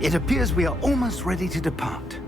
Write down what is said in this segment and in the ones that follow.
It appears we are almost ready to depart.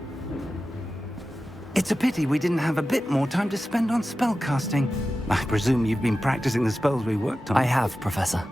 It's a pity we didn't have a bit more time to spend on spellcasting. I presume you've been practicing the spells we worked on. I have, Professor.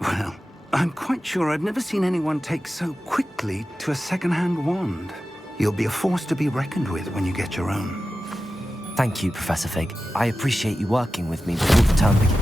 Well, I'm quite sure I've never seen anyone take so quickly to a second-hand wand. You'll be a force to be reckoned with when you get your own. Thank you, Professor Fig. I appreciate you working with me before the term begins.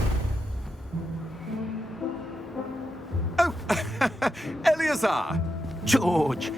Oh, Eleazar! George,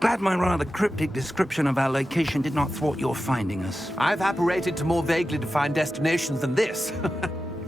glad my rather cryptic description of our location did not thwart your finding us. I've apparated to more vaguely defined destinations than this.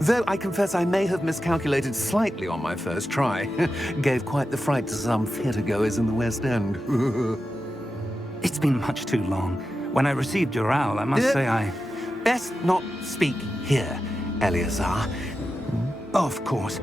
Though I confess I may have miscalculated slightly on my first try. Gave quite the fright to some theatre-goers in the West End. It's been much too long. When I received your owl, I must say I... Best not speak here, Eleazar. Of course.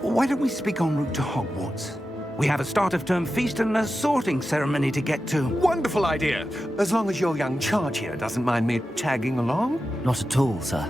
Why don't we speak en route to Hogwarts? We have a start-of-term feast and a sorting ceremony to get to. Wonderful idea! As long as your young charge here doesn't mind me tagging along. Not at all, sir.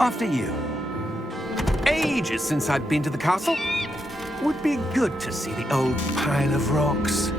After you. Ages since I've been to the castle. Would be good to see the old pile of rocks.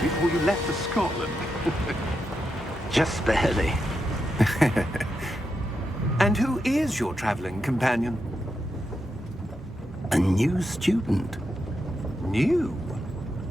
Before you left for Scotland. Just barely. And who is your traveling companion? A new student. New?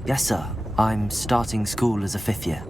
Yes, sir. I'm starting school as a 5th year.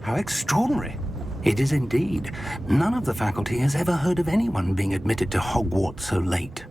How extraordinary. It is indeed. None of the faculty has ever heard of anyone being admitted to Hogwarts so late.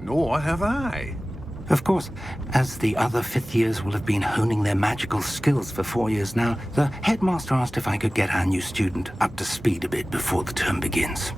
Nor have I. Of course, as the other 5th years will have been honing their magical skills for 4 years now, the headmaster asked if I could get our new student up to speed a bit before the term begins.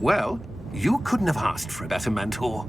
Well, you couldn't have asked for a better mentor.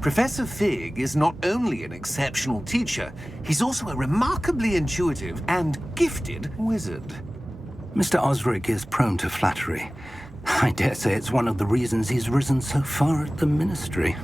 Professor Fig is not only an exceptional teacher, he's also a remarkably intuitive and gifted wizard. Mr. Osric is prone to flattery. I dare say it's one of the reasons he's risen so far at the ministry.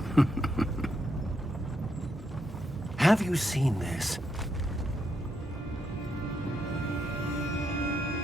Have you seen this?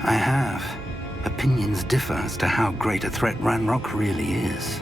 I have. Opinions differ as to how great a threat Ranrock really is.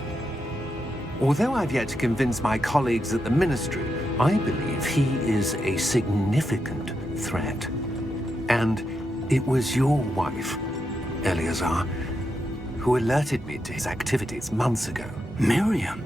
Although I've yet to convince my colleagues at the ministry, I believe he is a significant threat. And it was your wife, Eleazar, who alerted me to his activities months ago. Miriam?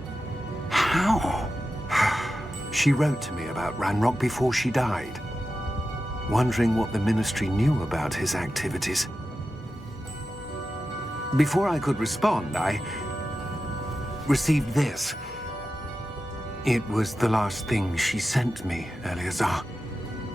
How? She wrote to me about Ranrock before she died, wondering what the ministry knew about his activities. Before I could respond, I received this. It was the last thing she sent me, Eleazar.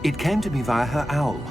It came to me via her owl,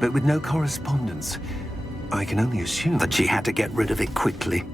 but with no correspondence. I can only assume That she had to get rid of it quickly,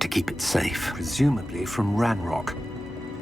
to keep it safe. presumably from Ranrock.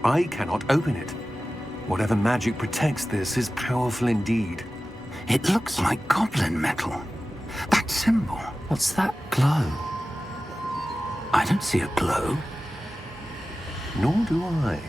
I cannot open it. Whatever magic protects this is powerful indeed. It looks like goblin metal. That symbol. What's that glow? I don't see a glow. Nor do I.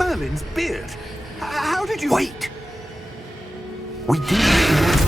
Merlin's beard. How did you... Wait! We did.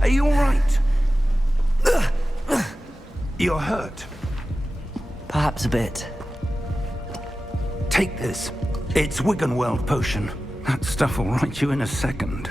Are you all right? You're hurt. Perhaps a bit. Take this. It's Wiggenweld potion. That stuff will right you in a second.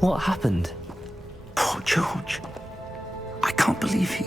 What happened? Poor George. I can't believe he...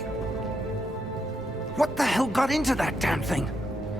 What the hell got into that damn thing?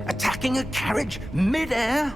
Attacking a carriage mid-air?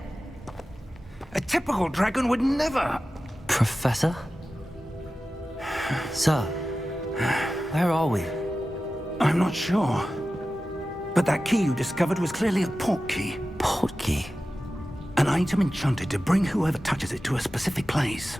A typical dragon would never... Professor? Sir, where are we? I'm not sure. But that key you discovered was clearly a port key. Port key? An item enchanted to bring whoever touches it to a specific place.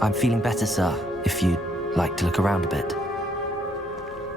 I'm feeling better, sir, if you'd like to look around a bit.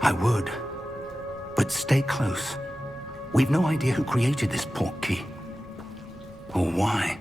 I would. But stay close. We've no idea who created this port key. Or why.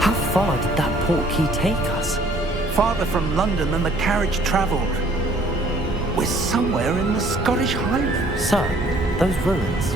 How far did that port key take us? Farther from London than the carriage travelled. We're somewhere in the Scottish Highlands. Sir, those ruins.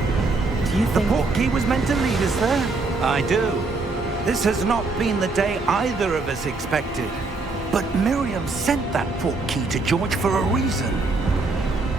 Do you The think... port key was meant to lead us there? I do. This has not been the day either of us expected. But Miriam sent that port key to George for a reason.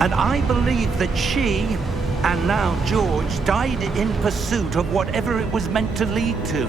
And I believe that she, and now George, died in pursuit of whatever it was meant to lead to.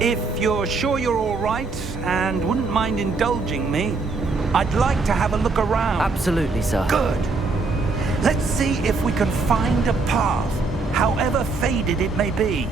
If you're sure you're all right and wouldn't mind indulging me, I'd like to have a look around. Absolutely, sir. Good. Let's see if we can find a path, however faded it may be.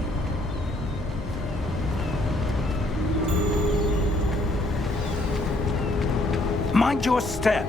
Mind your step.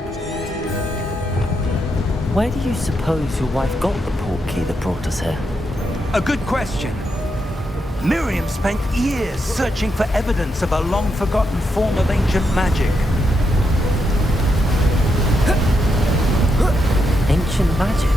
Where do you suppose your wife got the port key that brought us here? A good question. Miriam spent years searching for evidence of a long-forgotten form of ancient magic. Ancient magic?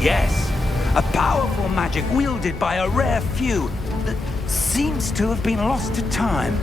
Yes, a powerful magic wielded by a rare few that seems to have been lost to time.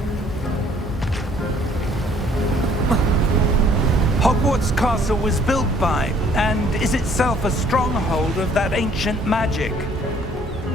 Hogwarts Castle was built by, and is itself a stronghold of that ancient magic.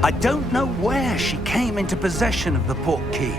I don't know where she came into possession of the port key,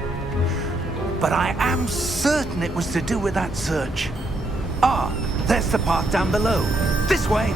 but I am certain it was to do with that search. Ah, there's the path down below. This way.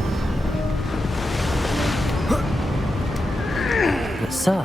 But sir,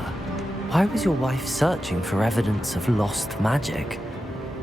why was your wife searching for evidence of lost magic?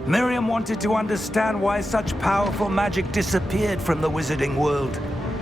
Miriam wanted to understand why such powerful magic disappeared from the wizarding world.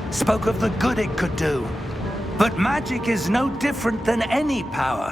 Spoke of the good it could do. But magic is no different than any power.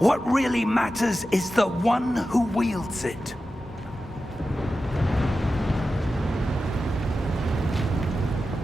What really matters is the one who wields it.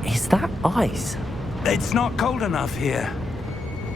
Is that ice? It's not cold enough here.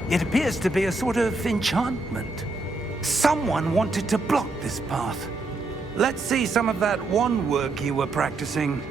It appears to be a sort of enchantment. Someone wanted to block this path. Let's see some of that wand work you were practicing.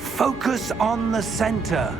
Focus on the center.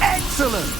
Excellent!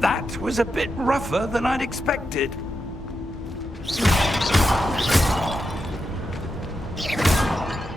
That was a bit rougher than I'd expected.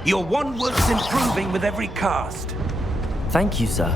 Your one-work's improving with every cast. Thank you, sir.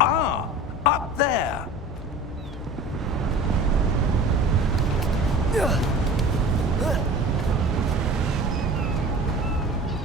Ah, up there.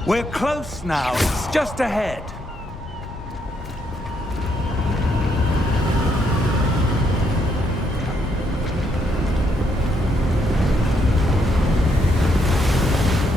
We're close now. It's just ahead.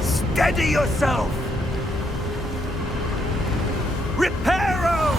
Steady yourself! Reparo!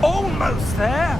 Almost there!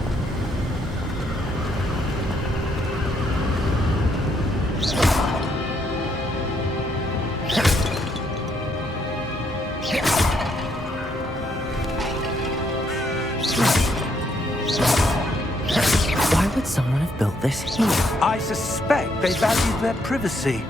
Why would someone have built this here? I suspect they valued their privacy.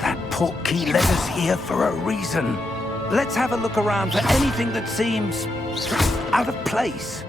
That portkey led us here for a reason. Let's have a look around for anything that seems out of place.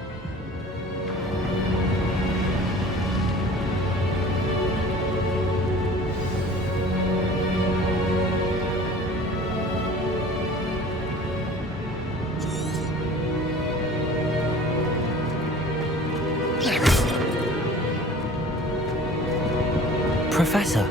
Professor,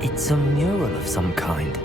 it's a mural of some kind.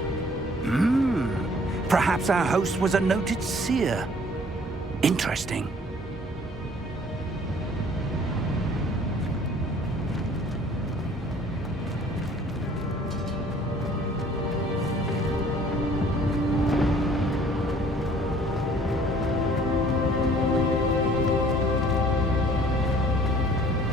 Perhaps our host was a noted seer. Interesting.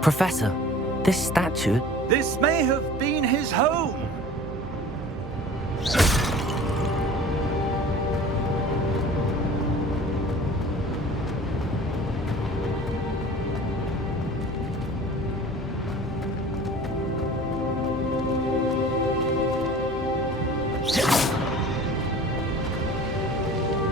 Professor, this statue... This may have been his home.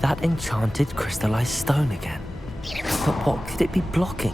That enchanted crystallized stone again. But what could it be blocking?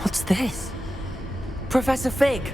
What's this? Professor Fig!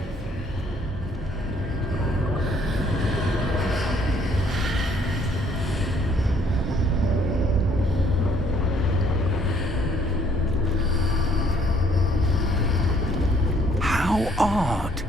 How odd.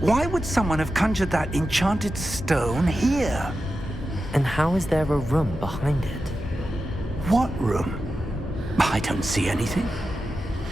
Why would someone have conjured that enchanted stone here? And how is there a room behind it? What room? I don't see anything.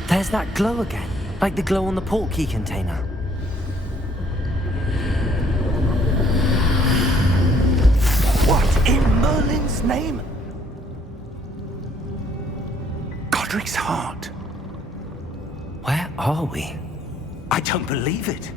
There's that glow again, like the glow on the portkey container. What in Merlin's name? Godric's heart. Where are we? I don't believe it.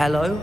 hello?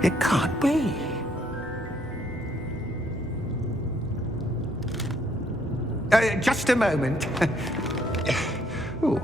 It can't be. Just a moment. Ooh.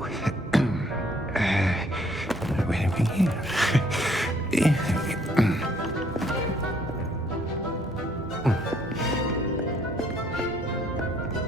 Wait a minute.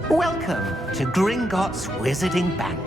Welcome to Gringotts Wizarding Bank.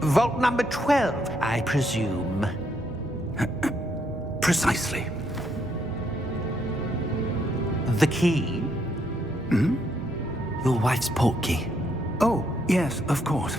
Vault number 12, I presume. Precisely. The key? Your wife's portkey. Oh, yes, of course.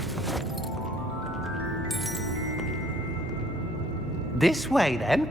This way, then.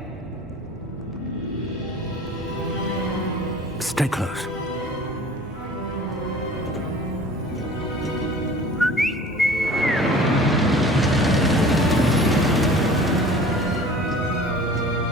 Stay close.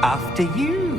After you.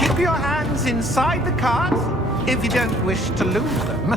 Keep your hands inside the cart if you don't wish to lose them.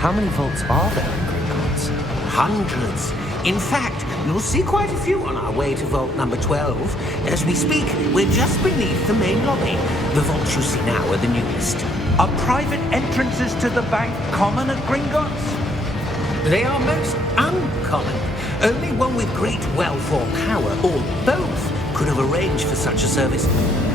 How many vaults are there in Gringotts? Hundreds. In fact, you'll see quite a few on our way to vault number 12. As we speak, we're just beneath the main lobby. The vaults you see now are the newest. Are private entrances to the bank common at Gringotts? They are most uncommon. Only one with great wealth or power, or both, could have arranged for such a service.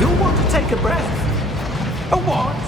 You'll want to take a breath. A what?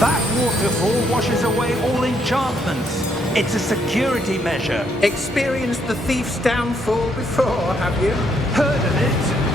That waterfall washes away all enchantments. It's a security measure. Experienced the thief's downfall before, have you? Heard of it?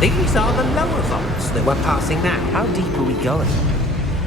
These are the lower vaults that we're passing now. How deep are we going?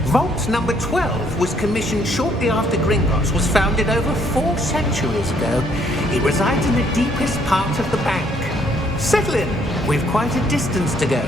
Vault number 12 was commissioned shortly after Gringotts was founded over 4 centuries ago. It resides in the deepest part of the bank. Settle in. We've quite a distance to go.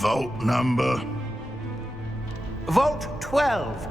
Vault number? Vault 12.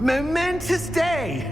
Momentous day.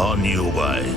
On your way.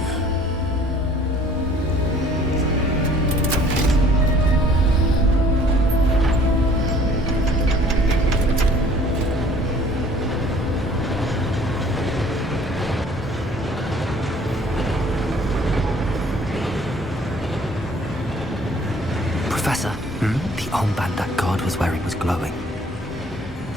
Professor, the armband that guard was wearing was glowing.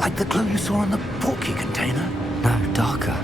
Like the glow you saw on the portkey container? No, darker.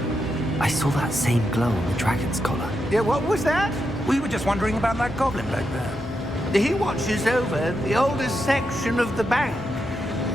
I saw that same glow on the dragon's collar. Yeah, what was that? We were just wondering about that goblin back there. He watches over the oldest section of the bank.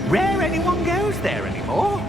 Rare anyone goes there anymore.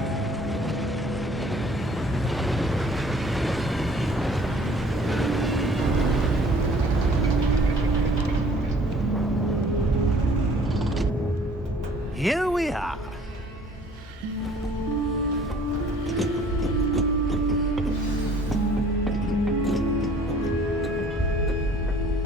Here we are.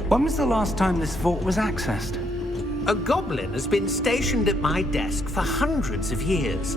When was the last time this vault was accessed? A goblin has been stationed at my desk for hundreds of years.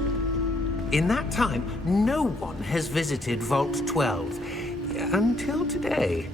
In that time, no one has visited Vault 12. Until today.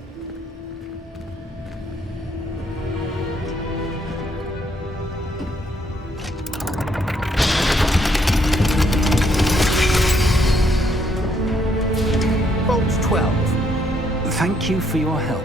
Vault 12. Thank you for your help.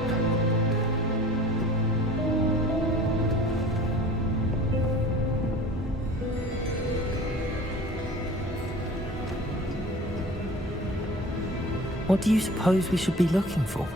What do you suppose we should be looking for?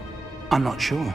I'm not sure.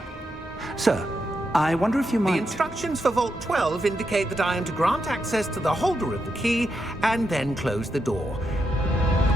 Sir, I wonder if you The might... instructions for Vault 12 indicate that I am to grant access to the holder of the key and then close the door.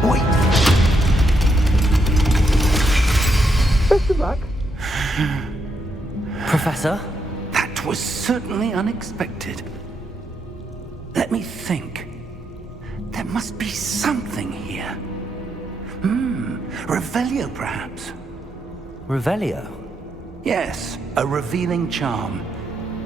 Wait! Best of luck. Professor? That was certainly unexpected. Let me think. There must be something here. Revelio, perhaps? Revelio? Yes, a revealing charm.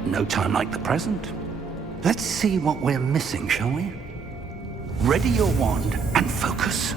No time like the present. Let's see what we're missing, shall we? Ready your wand and focus.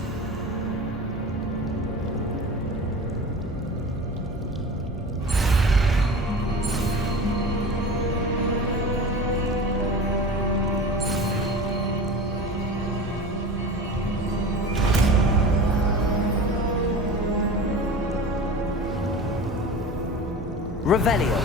Revelio.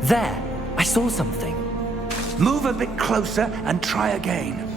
There! I saw something. Move a bit closer and try again.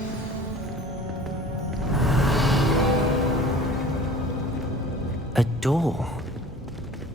A door.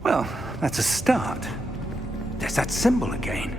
Well, that's a start. There's that symbol again.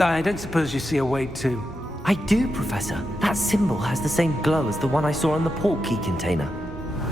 I don't suppose you see a way to... I do, Professor. That symbol has the same glow as the one I saw on the port key container.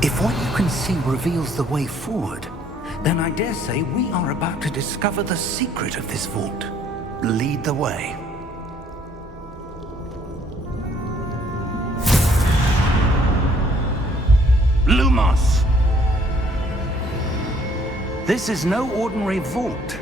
If what you can see reveals the way forward, then I dare say we are about to discover the secret of this vault. Lead the way. Lumos! This is no ordinary vault.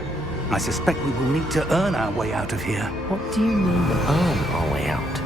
I suspect we will need to earn our way out of here. What do you mean, earn our way out?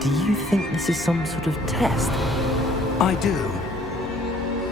Do you think this is some sort of test? I do.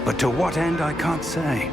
But to what end, I can't say.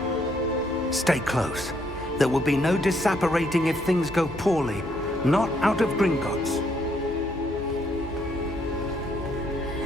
Stay close. There will be no disapparating if things go poorly. Not out of Gringotts.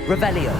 Revelio.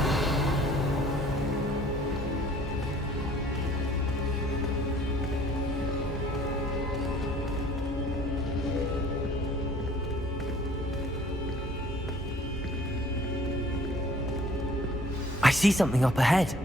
I see something up ahead.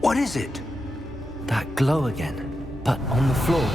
What is it? That glow again, but on the floor.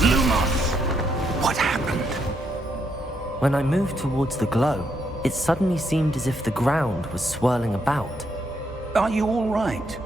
Lumos! What happened? When I moved towards the glow, it suddenly seemed as if the ground was swirling about. Are you all right?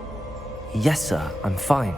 Yes, sir, I'm fine.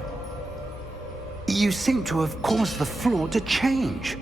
You seem to have caused the floor to change.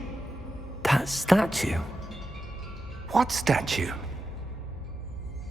That statue. What statue?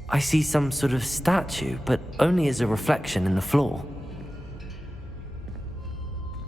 I see some sort of statue, but only as a reflection in the floor.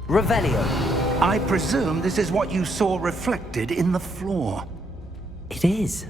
Revelio. I presume this is what you saw reflected in the floor. It is.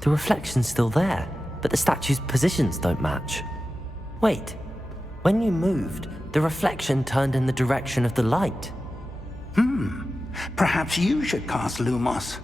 The reflection's still there, but the statue's positions don't match. Wait. When you moved, the reflection turned in the direction of the light. Perhaps you should cast Lumos.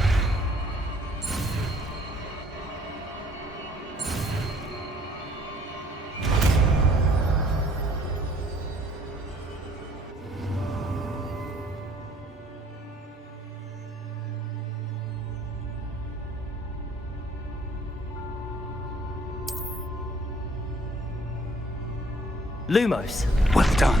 Lumos. Well done.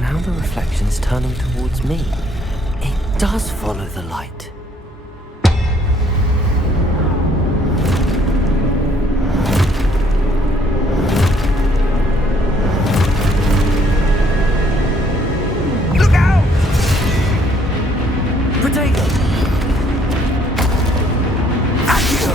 Now the reflection's turning towards me. It does follow the light. Look out! Protego! Accio!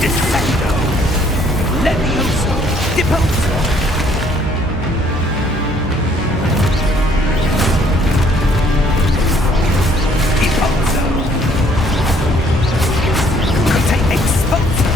Descendo! Levioso! Deposo! Deposo! Contain exposo!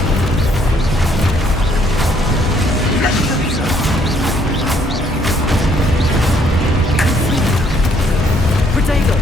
Levioso! Protego!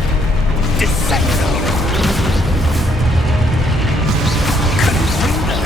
Descendo! Confringo!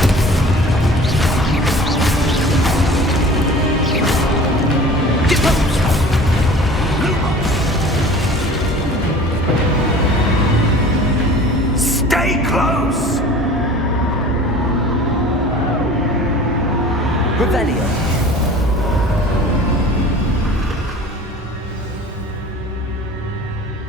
Revelio.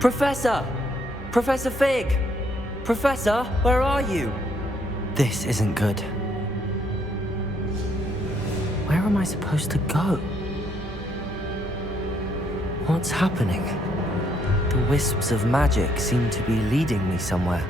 Professor! Professor Fig! Professor, where are you? This isn't good. Where am I supposed to go? What's happening? The wisps of magic seem to be leading me somewhere.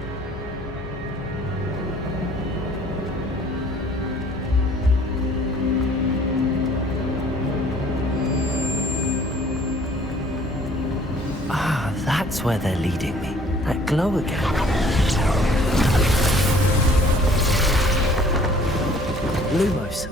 Ah, that's where they're leading me. That glow again. Lumos.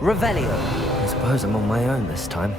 Revelio. I suppose I'm on my own this time.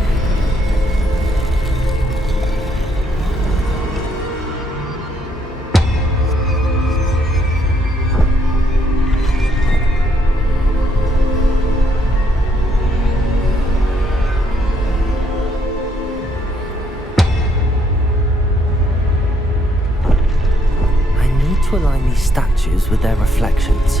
To align these statues with their reflections.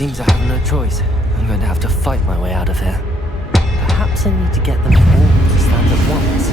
Seems I have no choice. I'm going to have to fight my way out of here. Perhaps I need to get them all to stand at once.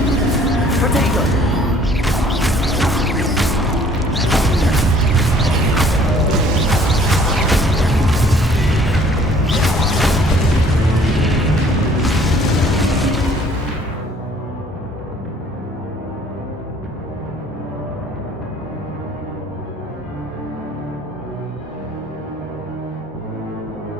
Potato!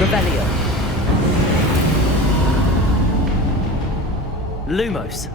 Revelio. Lumos.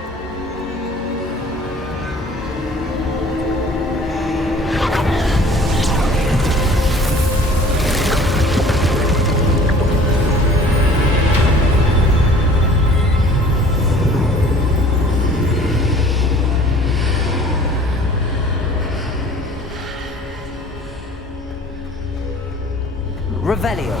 Revelio.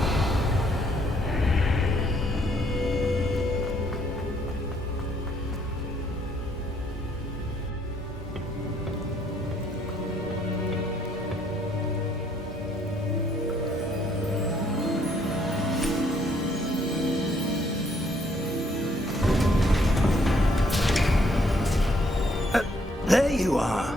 There you are.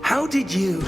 How did you...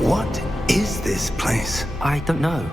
What is this place? I don't know.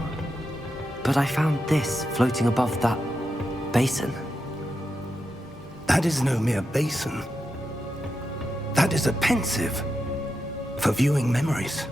But I found this floating above that basin. That is no mere basin. That is a pensive for viewing memories.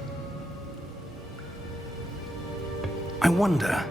I wonder...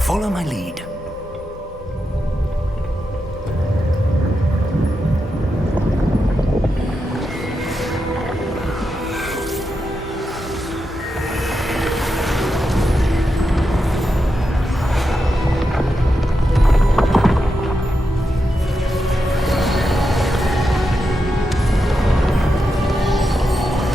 Follow my lead.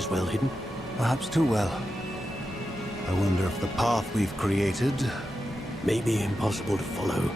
is well hidden? Perhaps too well. I wonder if the path we've created... May be impossible to follow.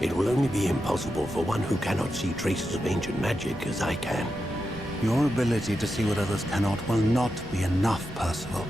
It will only be impossible for one who cannot see traces of ancient magic as I can. Your ability to see what others cannot will not be enough, Percival.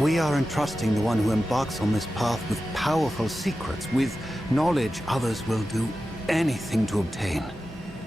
We are entrusting the one who embarks on this path with powerful secrets, with knowledge others will do anything to obtain.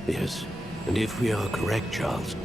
Yes, and if we are correct, Charles,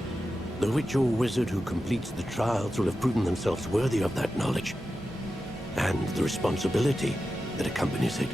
the witch or wizard who completes the trials will have proven themselves worthy of that knowledge, and the responsibility that accompanies it.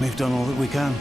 We've done all that we can.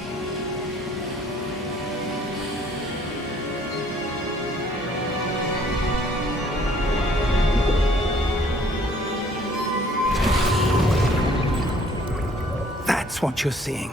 That's what you're seeing.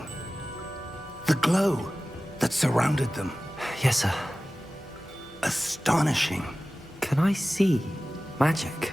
The glow that surrounded them. Yes, sir. Astonishing. Can I see magic?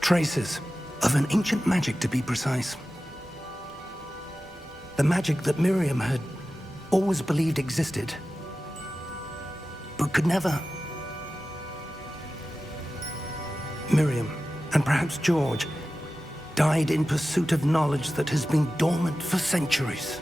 Traces of an ancient magic, to be precise. The magic that Miriam had always believed existed, but could never. Miriam, and perhaps George, died in pursuit of knowledge that has been dormant for centuries.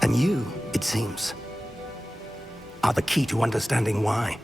And you, it seems, are the key to understanding why.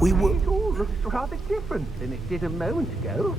We were... It all looks rather different than it did a moment ago.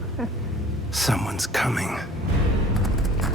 Someone's coming.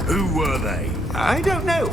Who were they? I don't know.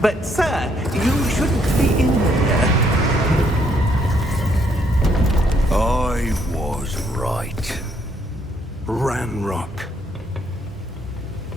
But, sir, you shouldn't be in here. I was right. Ranrock.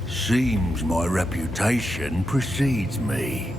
Seems my reputation precedes me.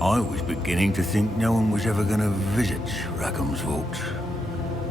I was beginning to think no one was ever going to visit Rackham's vault.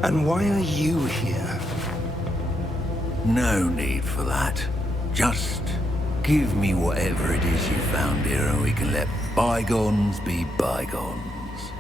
And why are you here? No need for that. Just give me whatever it is you found here and we can let bygones be bygones.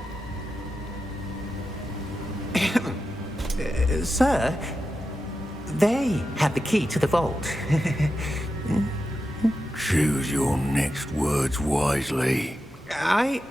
Sir, they have the key to the vault. Choose your next words wisely. I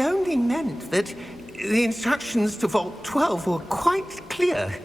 only meant that the instructions to Vault 12 were quite clear.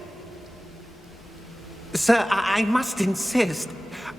Sir, I must insist.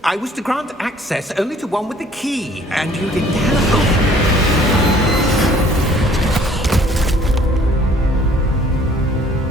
I was to grant access only to one with the key, and you didn't have them.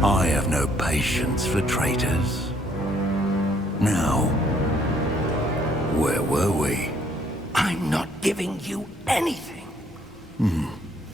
I have no patience for traitors. Now, where were we? I'm not giving you anything.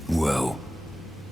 Well,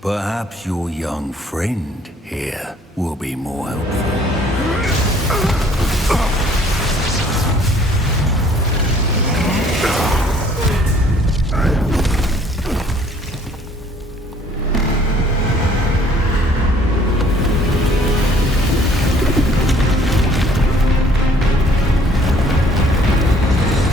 perhaps your young friend here will be more helpful.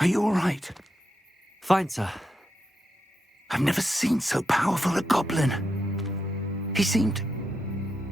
Are you all right? Fine, sir. I've never seen so powerful a goblin. He seemed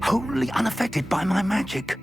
wholly unaffected by my magic.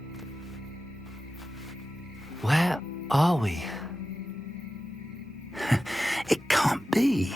Where are we? It can't be.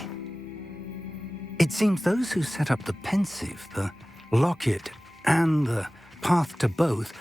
It seems those who set up the pensive, the locket, and the path to both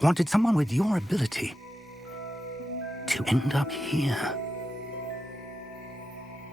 wanted someone with your ability to end up here.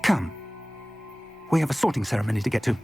Come. We have a sorting ceremony to get to.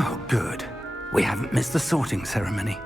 Oh, good. We haven't missed the sorting ceremony.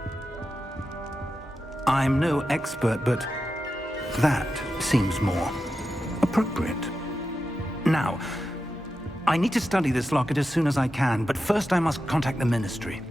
I'm no expert, but that seems more appropriate. Now, I need to study this locket as soon as I can, but first I must contact the Ministry.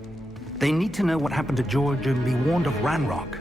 They need to know what happened to George and be warned of Ranrock.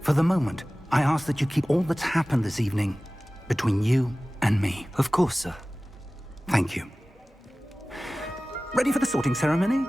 For the moment, I ask that you keep all that's happened this evening between you and me. Of course, sir. Thank you. Ready for the sorting ceremony?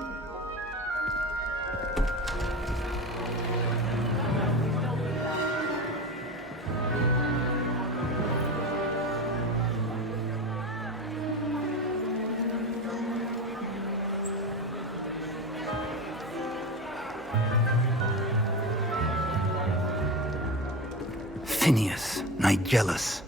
Phineas, Nigellus,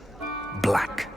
Black.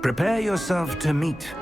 Prepare yourself to meet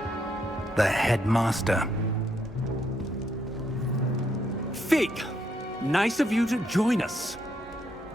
the headmaster. Fig, nice of you to join us.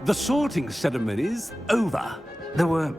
The sorting ceremony's over. There were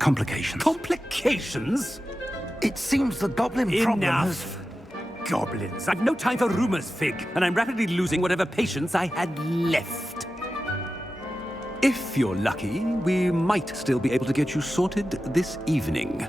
complications. Complications? It seems the goblin problem has... Enough. Goblins. I've no time for rumors, Fig, and I'm rapidly losing whatever patience I had left. If you're lucky, we might still be able to get you sorted this evening.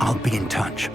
I'll be in touch.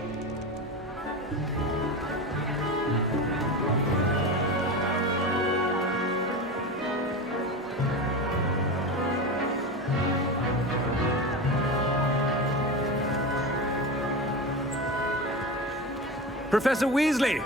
Professor Weasley,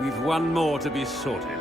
we've one more to be sorted.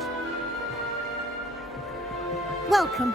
Welcome.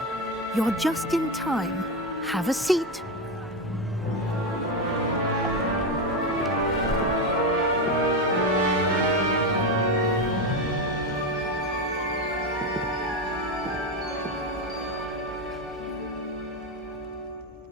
You're just in time. Have a seat.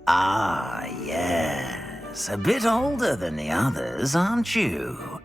Ah, yes. A bit older than the others, aren't you?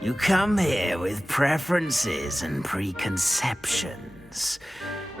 You come here with preferences and preconceptions.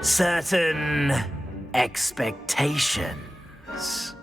Certain expectations.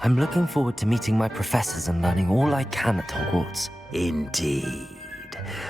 I'm looking forward to meeting my professors and learning all I can at Hogwarts. Indeed.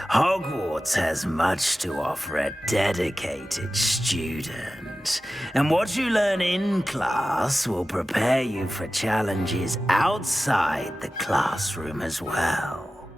Hogwarts has much to offer a dedicated student. And what you learn in class will prepare you for challenges outside the classroom as well.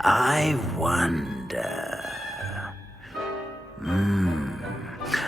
I wonder...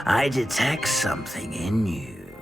I detect something in you.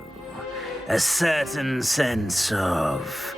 A certain sense of...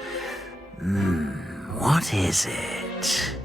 what is it?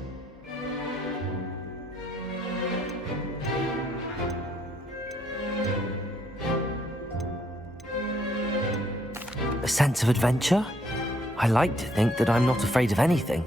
A sense of adventure? I like to think that I'm not afraid of anything.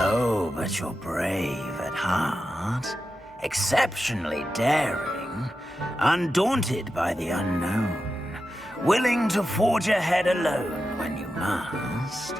Oh, but you're brave at heart. Exceptionally daring. Undaunted by the unknown. Willing to forge ahead alone when you must.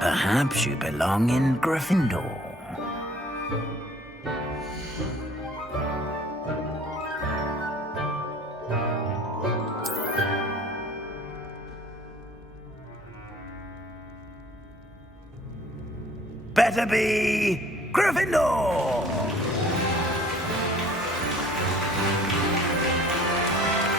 Perhaps you belong in Gryffindor. Better be Gryffindor!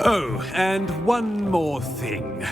Oh, and one more thing.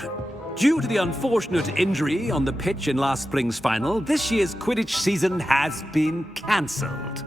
Due to the unfortunate injury on the pitch in last spring's final, this year's Quidditch season has been cancelled.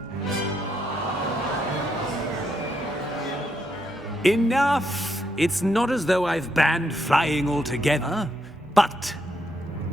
Enough! It's not as though I've banned flying altogether, but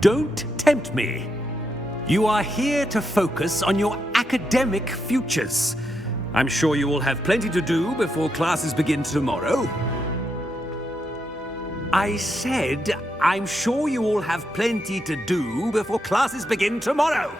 don't tempt me. You are here to focus on your academic futures. I'm sure you will have plenty to do before classes begin tomorrow. I said, I'm sure you all have plenty to do before classes begin tomorrow.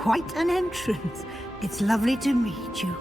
quite an entrance. It's lovely to meet you.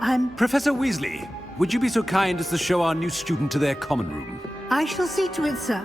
I'm... Professor Weasley, would you be so kind as to show our new student to their common room? I shall see to it, sir.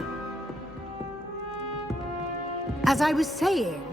As I was saying,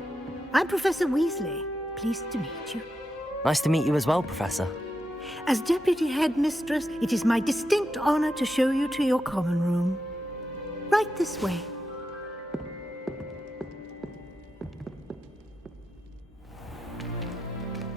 I'm Professor Weasley. Pleased to meet you. Nice to meet you as well, Professor. As Deputy Headmistress, it is my distinct honor to show you to your common room. Right this way.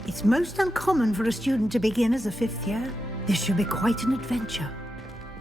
It's most uncommon for a student to begin as a fifth year. This should be quite an adventure.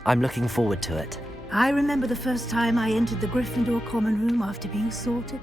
I'm looking forward to it. I remember the first time I entered the Gryffindor common room after being sorted.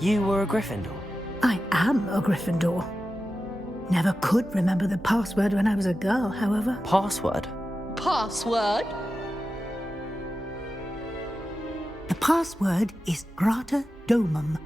You were a Gryffindor? I am a Gryffindor. Never could remember the password when I was a girl, however. Password? Password? The password is Grata Domum.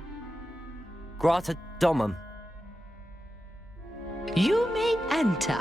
Grata Domum. You may enter.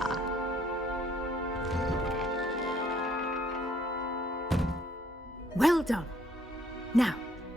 Well done. Now,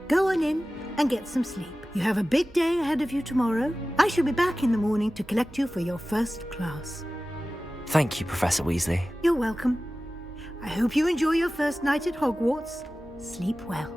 go on in and get some sleep. You have a big day ahead of you tomorrow. I shall be back in the morning to collect you for your first class. Thank you, Professor Weasley. You're welcome. I hope you enjoy your first night at Hogwarts. Sleep well.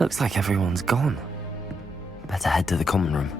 Looks like everyone's gone. Better head to the common room.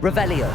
Revelio.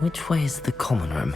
Which way is the common room?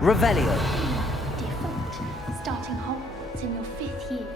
Revelio. Different, starting Hogwarts in your 5th year.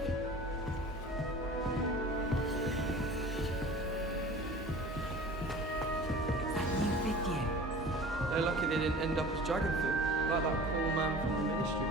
They're lucky they didn't end up as Dragonfoot, like that poor man from the Ministry.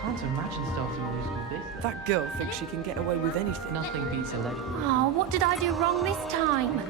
Can't imagine starting a musical this. That girl thinks she can get away with anything. Nothing beats a lady. Oh, what did I do wrong this time?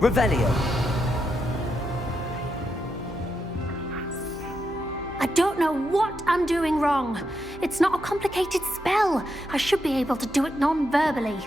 Revelio. I don't know what I'm doing wrong. It's not a complicated spell. I should be able to do it non-verbally.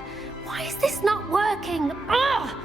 Why is this not working? Ugh!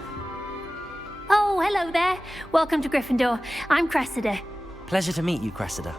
Oh, hello there. Welcome to Gryffindor. I'm Cressida. Pleasure to meet you, Cressida.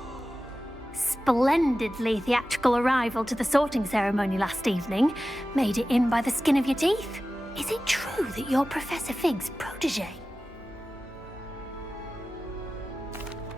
Splendidly theatrical arrival to the sorting ceremony last evening. Made it in by the skin of your teeth. Is it true that you're Professor Fig's protege?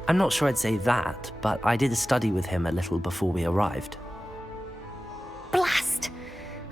I'm not sure I'd say that, but I did study with him a little before we arrived. Blast!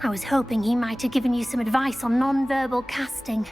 I was hoping he might have given you some advice on non-verbal casting.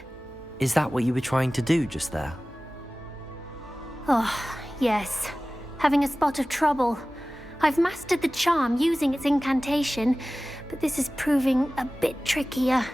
Is that what you were trying to do just there? Oh, yes. Having a spot of trouble. I've mastered the charm using its incantation, but this is proving a bit trickier.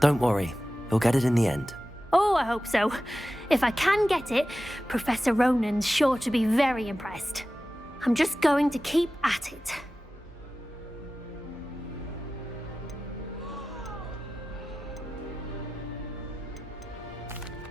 Don't worry. You'll get it in the end. Oh, I hope so. If I can get it, Professor Ronan's sure to be very impressed. I'm just going to keep at it.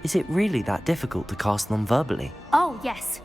Is it really that difficult to cast non-verbally? Oh, yes.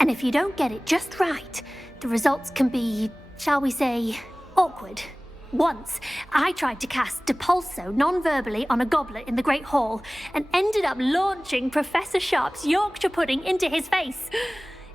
And if you don't get it just right, the results can be, shall we say, awkward. Once, I tried to cast Depulso non-verbally on a goblet in the Great Hall and ended up launching Professor Sharp's Yorkshire pudding into his face.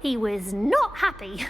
He was not happy.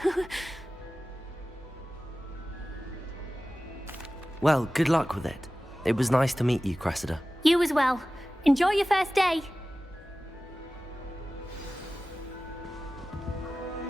Well, good luck with it. It was nice to meet you, Cressida. You as well. Enjoy your first day.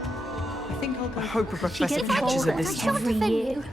I think I'll go. I hope a She professor gets catches her older. this I shall time. defend you.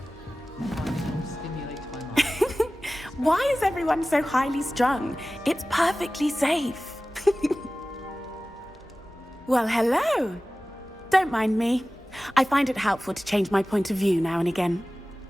Stimulate my mind. Why is everyone so highly strung? It's perfectly safe. Well, hello. Don't mind me. I find it helpful to change my point of view now and again.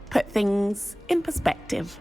Put things in perspective.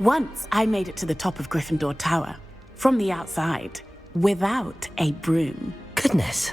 Once I made it to the top of Gryffindor Tower, from the outside, without a broom. Goodness.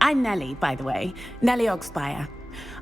I'm Nellie, by the way. Nellie Ogspire.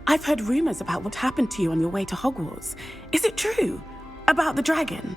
I've heard rumors about what happened to you on your way to Hogwarts. Is it true? About the dragon?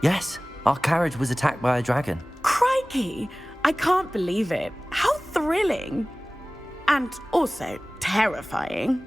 Yes, our carriage was attacked by a dragon. Crikey! I can't believe it. How thrilling! And also terrifying.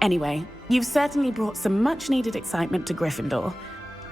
Anyway, you've certainly brought some much-needed excitement to Gryffindor.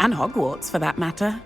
And Hogwarts, for that matter.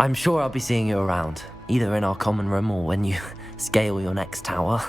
I'm sure I'll be seeing you around, either in our common room or when you scale your next tower.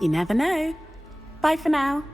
You never know. Bye for now.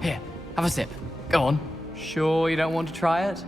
Here, have a sip. Go on. Sure you don't want to try it?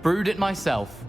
Brewed it myself.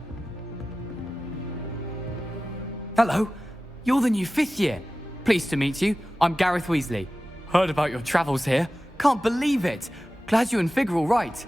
Hello, you're the new 5th year. Pleased to meet you. I'm Gareth Weasley. Heard about your travels here. Can't believe it. Glad you and Fig are all right.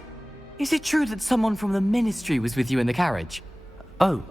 Is it true that someone from the Ministry was with you in the carriage? Oh,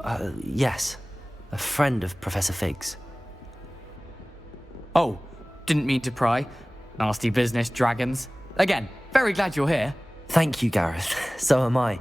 yes. A friend of Professor Fig's. Oh, didn't mean to pry. Nasty business, dragons. Again, very glad you're here. Thank you, Gareth. So am I.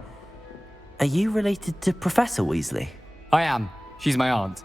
Are you related to Professor Weasley? I am. She's my aunt.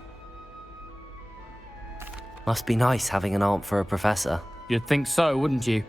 Must be nice having an aunt for a professor. You'd think so, wouldn't you?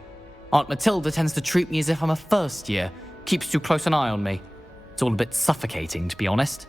Aunt Matilda tends to treat me as if I'm a first year. Keeps too close an eye on me. It's all a bit suffocating, to be honest.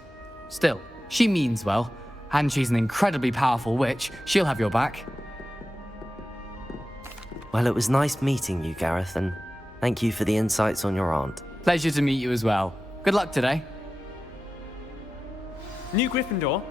Still, she means well. And she's an incredibly powerful witch. She'll have your back. Well, it was nice meeting you, Gareth, and thank you for the insights on your aunt. Pleasure to meet you as well. Good luck today. New Gryffindor.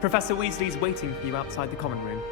Professor Weasley's waiting for you outside the common room.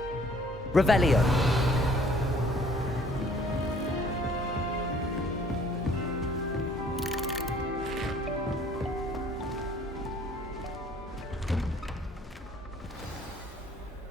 Revelio.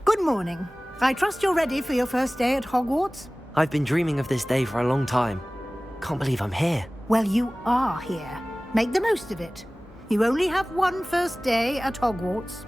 Good morning. I trust you're ready for your first day at Hogwarts? I've been dreaming of this day for a long time. Can't believe I'm here. Well, you are here. Make the most of it. You only have one first day at Hogwarts.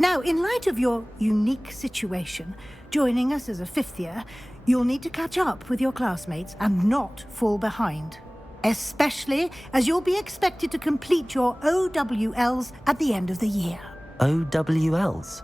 Now, in light of your unique situation, joining us as a 5th year, you'll need to catch up with your classmates and not fall behind. Especially as you'll be expected to complete your OWLs at the end of the year. OWLs?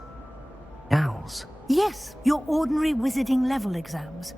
Owls? Yes, your ordinary wizarding level exams.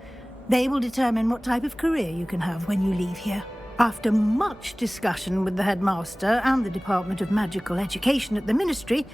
They will determine what type of career you can have when you leave here. After much discussion with the headmaster and the Department of Magical Education at the Ministry,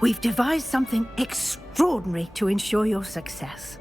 we've devised something extraordinary to ensure your success.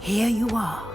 Here you are.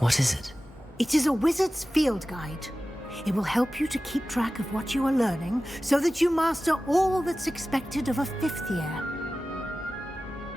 What is it? It is a wizard's field guide. It will help you to keep track of what you are learning so that you master all that's expected of a 5th year.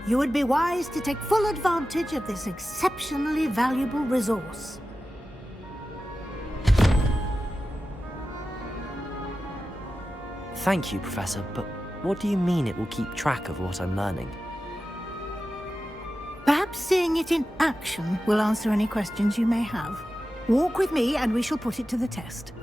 You would be wise to take full advantage of this exceptionally valuable resource. Thank you, Professor, but what do you mean it will keep track of what I'm learning? Perhaps seeing it in action will answer any questions you may have. Walk with me and we shall put it to the test.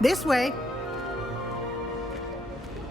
This way.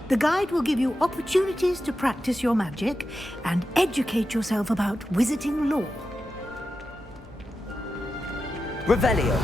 The guide will give you opportunities to practice your magic and educate yourself about wizarding lore. Revelio.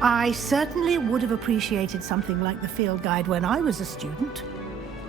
I certainly would have appreciated something like the field guide when I was a student.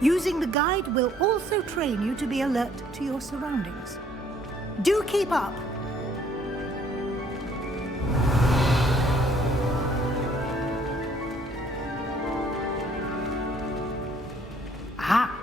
Using the guide will also train you to be alert to your surroundings. Do keep up. Ah,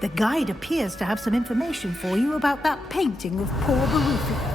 the guide appears to have some information for you about that painting of poor Barufio.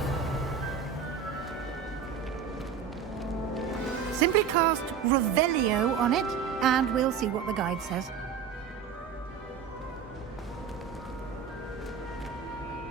Simply cast Revelio on it, and we'll see what the guide says.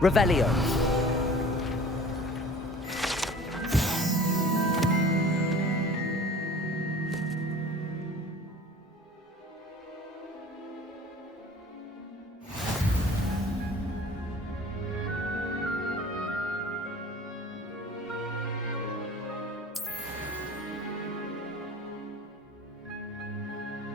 Revelio.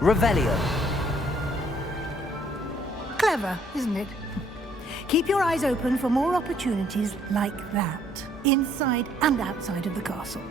Revelio. Clever, isn't it? Keep your eyes open for more opportunities like that, inside and outside of the castle.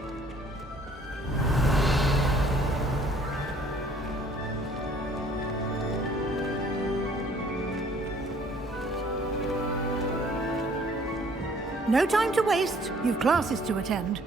No time to waste. You've classes to attend.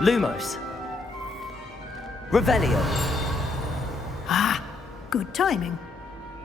Lumos. Revelio. Ah, good timing.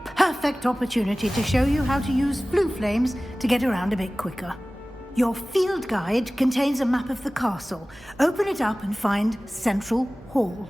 Perfect opportunity to show you how to use blue flames to get around a bit quicker. Your field guide contains a map of the castle. Open it up and find Central Hall.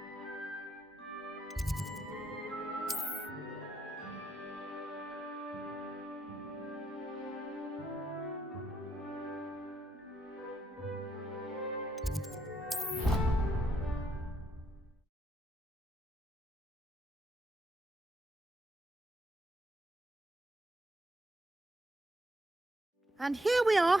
And here we are.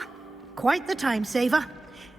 Quite the time saver.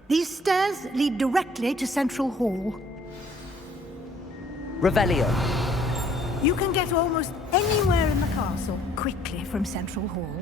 These stairs lead directly to Central Hall. Revelio. You can get almost anywhere in the castle quickly from Central Hall.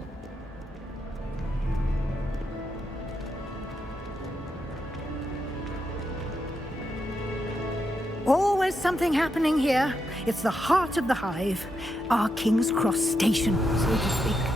Always something happening here. It's the heart of the hive. Our King's Cross station, so to speak.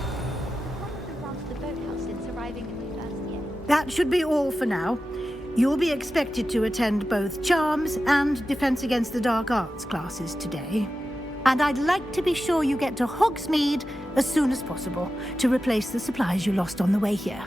That should be all for now. You'll be expected to attend both Charms and Defense Against the Dark Arts classes today. And I'd like to be sure you get to Hogsmeade as soon as possible to replace the supplies you lost on the way here.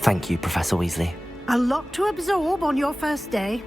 Thank you, Professor Weasley. A lot to absorb on your first day,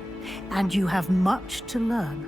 and you have much to learn.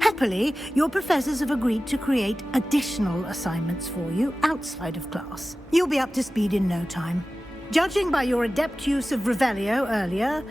Happily, your professors have agreed to create additional assignments for you outside of class. You'll be up to speed in no time. Judging by your adept use of Revelio earlier,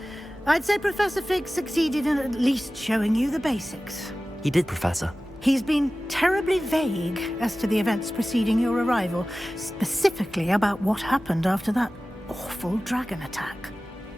I'd say Professor Fig succeeded in at least showing you the basics. He did, Professor. He's been terribly vague as to the events preceding your arrival, specifically about what happened after that awful dragon attack.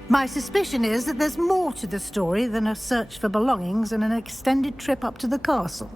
My suspicion is that there's more to the story than a search for belongings and an extended trip up to the castle.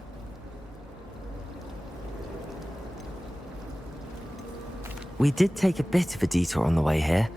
We did take a bit of a detour on the way here.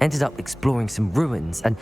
Ended up exploring some ruins and...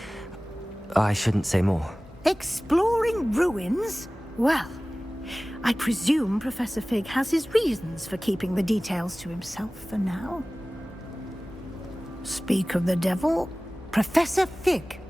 I shouldn't say more. Exploring ruins? Well, I presume Professor Fig has his reasons for keeping the details to himself for now. Speak of the devil, Professor Fig.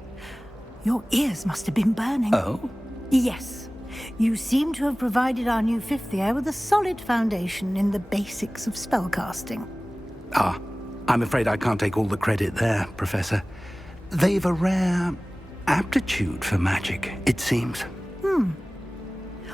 Your ears must have been burning. Oh? Yes. You seem to have provided our new fifth year with a solid foundation in the basics of spellcasting. Ah, I'm afraid I can't take all the credit there, Professor. They've a rare aptitude for magic, it seems.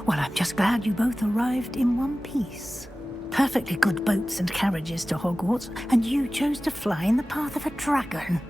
Well, I'm just glad you both arrived in one piece. Perfectly good boats and carriages to Hogwarts, and you chose to fly in the path of a dragon.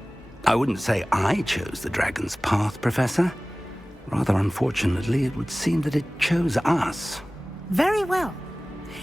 I wouldn't say I chose the dragon's path, Professor. Rather unfortunately, it would seem that it chose us. Very well.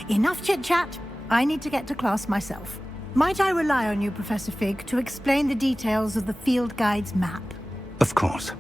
Enough chit-chat. I need to get to class myself. Might I rely on you, Professor Fig, to explain the details of the field guide's map? Of course.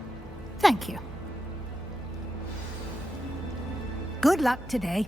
Thank you. Good luck today.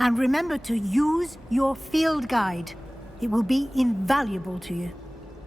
And remember to use your field guide. It will be invaluable to you.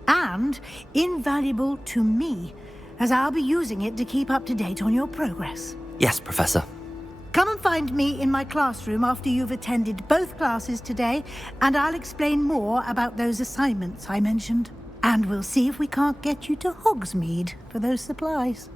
And invaluable to me, as I'll be using it to keep up to date on your progress. Yes, Professor. Come and find me in my classroom after you've attended both classes today, and I'll explain more about those assignments I mentioned. And we'll see if we can't get you to Hogsmeade for those supplies.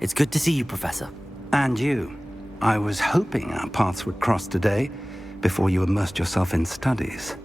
It's good to see you, Professor. And you. I was hoping our paths would cross today, before you immersed yourself in studies.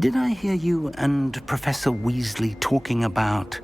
Did I hear you and Professor Weasley talking about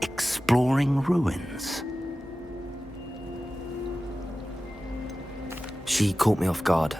exploring ruins? She caught me off guard.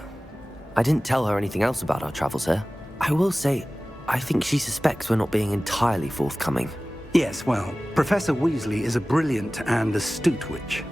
I didn't tell her anything else about our travels here. I will say, I think she suspects we're not being entirely forthcoming. Yes, well, Professor Weasley is a brilliant and astute witch.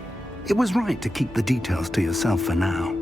It was right to keep the details to yourself for now.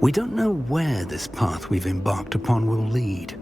We don't know where this path we've embarked upon will lead.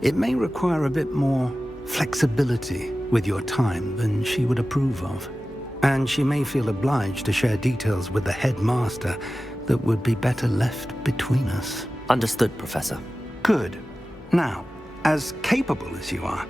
It may require a bit more flexibility with your time than she would approve of. And she may feel obliged to share details with the headmaster that would be better left between us. Understood, Professor. Good. Now, as capable as you are,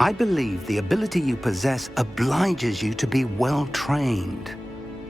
I believe the ability you possess obliges you to be well-trained.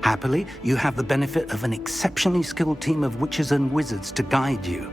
Happily, you have the benefit of an exceptionally skilled team of witches and wizards to guide you.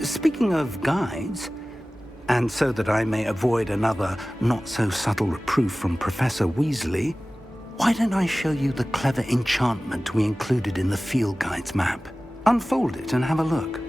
Speaking of guides, and so that I may avoid another not-so-subtle reproof from Professor Weasley, why don't I show you the clever enchantment we included in the field guide's map? Unfold it and have a look.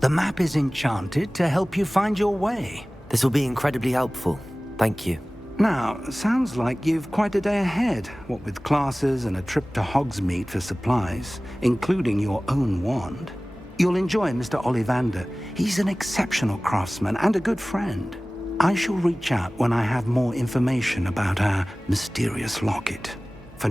The map is enchanted to help you find your way. This will be incredibly helpful. Thank you. Now, sounds like you've quite a day ahead, what with classes and a trip to Hogsmeade for supplies, including your own wand. You'll enjoy Mr. Ollivander. He's an exceptional craftsman and a good friend. I shall reach out when I have more information about our mysterious locket. For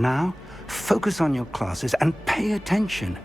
now, focus on your classes and pay attention.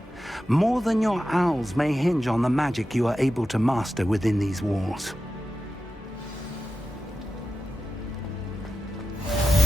More than your owls may hinge on the magic you are able to master within these walls.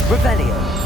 Revelio.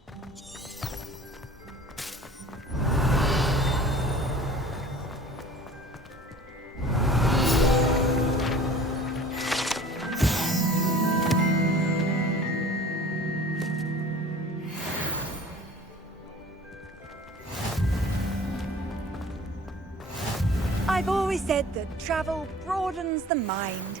I've always said that travel broadens the mind.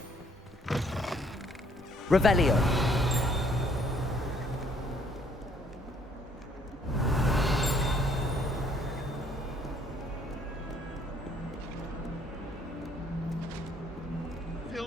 Revelio.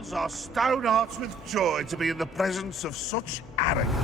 girls are stone hearts with joy to be in the presence of such arrogance.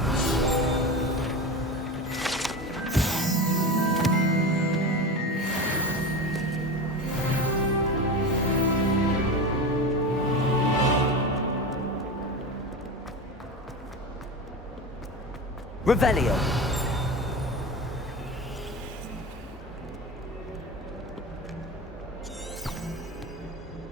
Revelio.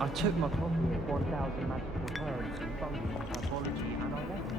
I took my copy of 1,000 Magical Herbs and Fungi on Typology and I left it.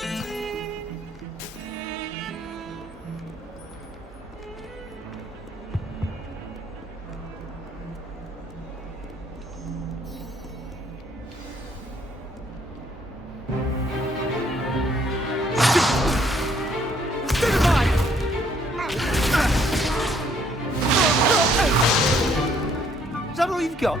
Is that all you've got?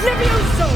Levioso!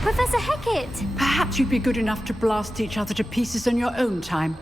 Professor Hecat! Perhaps you'd be good enough to blast each other to pieces on your own time.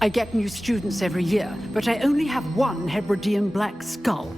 I get new students every year, but I only have one Hebridean black skull.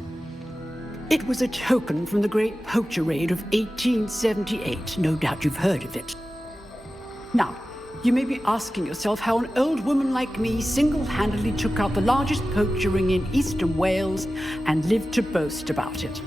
It was a token from the Great Poacher Raid of 1878. No doubt you've heard of it. Now, you may be asking yourself how an old woman like me single-handedly took out the largest poacher ring in eastern Wales and lived to boast about it.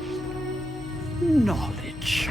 Knowledge.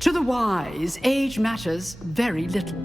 To the wise, age matters very little.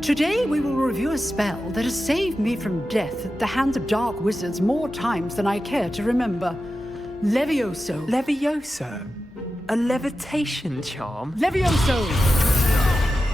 Today we will review a spell that has saved me from death at the hands of dark wizards more times than I care to remember. Levioso. Levioso? A levitation charm? Levioso!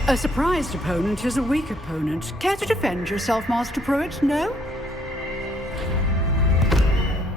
A surprised opponent is a weak opponent. Care to defend yourself, Master Pruitt? No?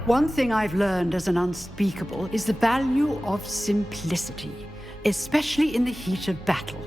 One thing I've learned as an unspeakable is the value of simplicity, especially in the heat of battle.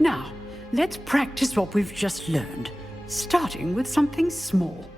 Now, let's practice what we've just learned, starting with something small.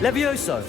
Levioso.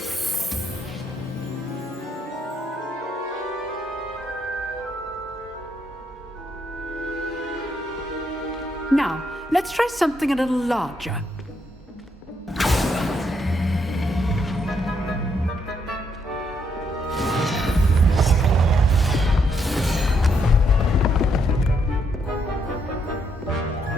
Now, let's try something a little larger.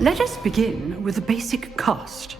Let us begin with the basic cast.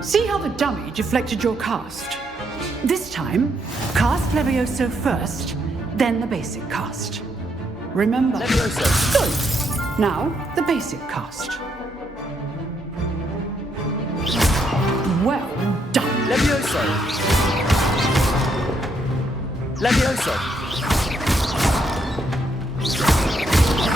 See how the dummy deflected your cast? This time, cast Levioso first, then the basic cast. Remember... Levioso. Good. Now, the basic cast. Well done. Levioso. Levioso.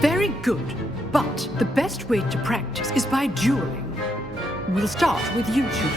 Very good, but the best way to practice is by dueling. We'll start with you two.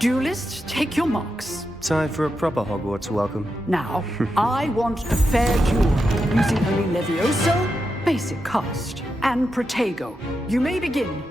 Duelists, take your marks. Time for a proper Hogwarts welcome. Now, I want a fair duel, using only Levioso, basic cast, and Protego. You may begin.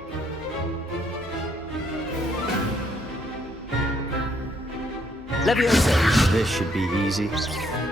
Levioso. This should be easy.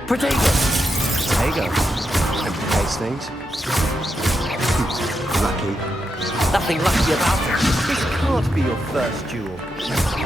Protego. There you go. Hastings. Lucky. Nothing lucky about it. This can't be your first duel.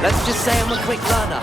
Let's just say I'm a quick learner.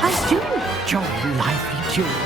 I do enjoy a lively duel.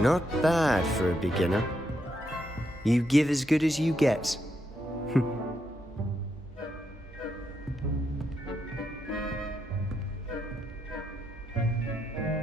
Not bad for a beginner. You give as good as you get.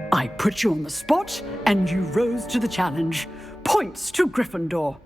I put you on the spot, and you rose to the challenge. Points to Gryffindor.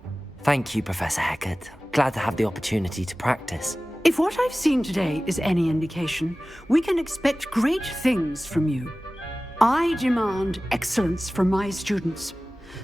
Thank you, Professor Hecat. Glad to have the opportunity to practice. If what I've seen today is any indication, we can expect great things from you. I demand excellence from my students.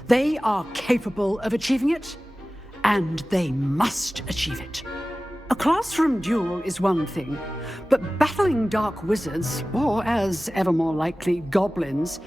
They are capable of achieving it, and they must achieve it. A classroom duel is one thing, but battling dark wizards, or as ever more likely, goblins,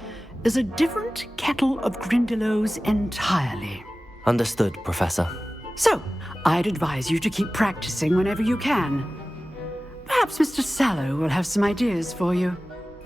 is a different kettle of Grindylows entirely. Understood, Professor. So, I'd advise you to keep practicing whenever you can. Perhaps Mr. Sallow will have some ideas for you.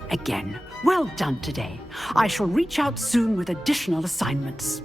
Again, well done today. I shall reach out soon with additional assignments.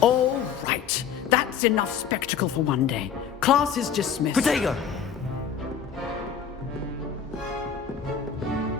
All right. That's enough spectacle for one day. Class is dismissed. Protego!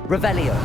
Revelio.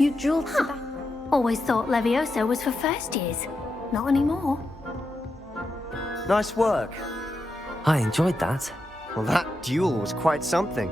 You jeweled Always thought Levioso was for first years. Not anymore. Nice work. I enjoyed that. Well, that duel was quite something.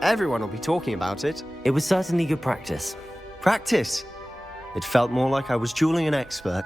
Everyone will be talking about it. It was certainly good practice. Practice? It felt more like I was dueling an expert.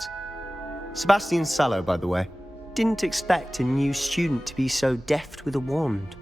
Sebastian Sallow, by the way. Didn't expect a new student to be so deft with a wand.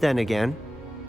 Then again,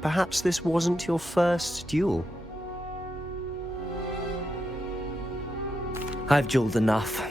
perhaps this wasn't your first duel. I've dueled enough.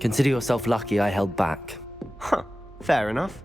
Consider yourself lucky I held back. Huh, fair enough.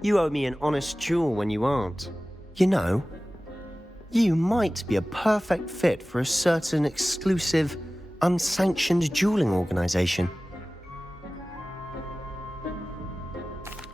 You owe me an honest duel when you aren't. You know, you might be a perfect fit for a certain exclusive, unsanctioned dueling organization.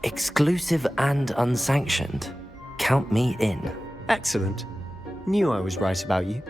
Exclusive and unsanctioned? Count me in. Excellent. Knew I was right about you.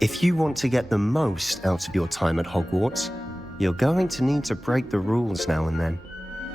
If you want to get the most out of your time at Hogwarts, you're going to need to break the rules now and then.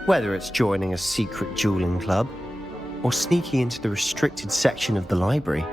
Whether it's joining a secret dueling club, or sneaking into the restricted section of the library,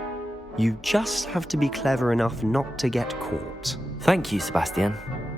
you just have to be clever enough not to get caught. Thank you, Sebastian.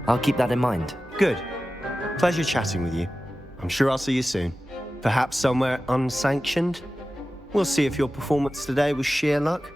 I'll keep that in mind. Good. Pleasure chatting with you. I'm sure I'll see you soon. Perhaps somewhere unsanctioned? We'll see if your performance today was sheer luck,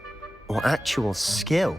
or actual skill.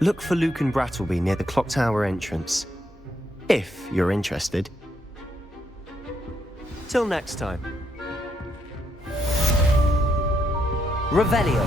Look for Luke and Brattleby near the Clock Tower entrance, if you're interested. Till next time. Revelio.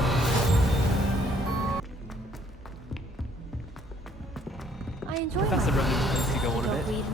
I enjoy Professor Rowan tends to go on a bit.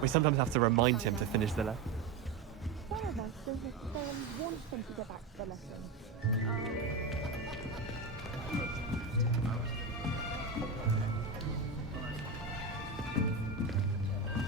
We sometimes have to remind him to finish the lesson.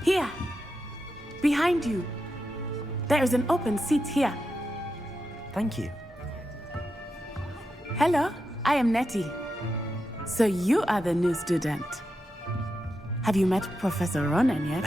Here. Behind you. There is an open seat here. Thank you. Hello, I am Nettie. So you are the new student. Have you met Professor Ronan yet?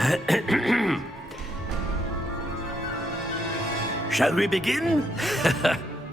Shall we begin?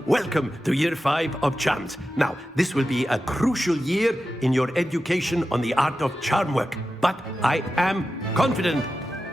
Welcome to Year 5 of Charms. Now, this will be a crucial year in your education on the art of charm work. But I am confident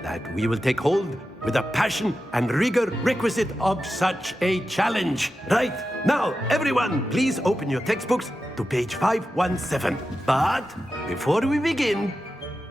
that we will take hold with the passion and rigor requisite of such a challenge. Right, now, everyone, please open your textbooks to page 517. But before we begin,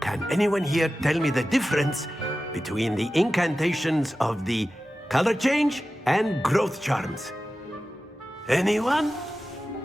can anyone here tell me the difference between the incantations of the color change and growth charms? Anyone?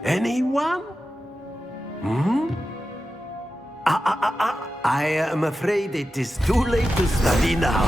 Anyone? I am afraid it is too late to study now.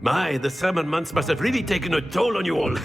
My, the summer months must have really taken a toll on you all.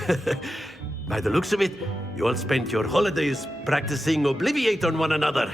By the looks of it, you all spent your holidays practicing Obliviate on one another.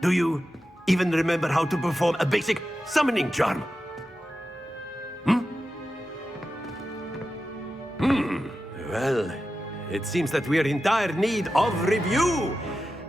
Do you even remember how to perform a basic summoning charm? Well, it seems that we are in dire need of review.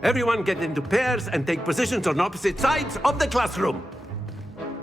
Everyone get into pairs and take positions on opposite sides of the classroom.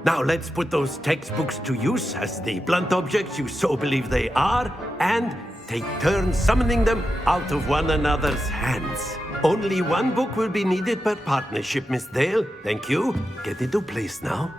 Now let's put those textbooks to use as the blunt objects you so believe they are, and take turns summoning them out of one another's hands. Only one book will be needed per partnership, Miss Dale. Thank you. Get into place now.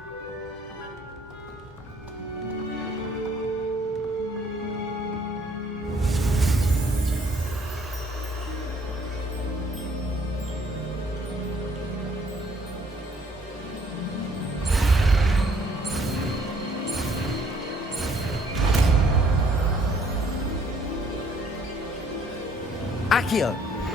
Accio!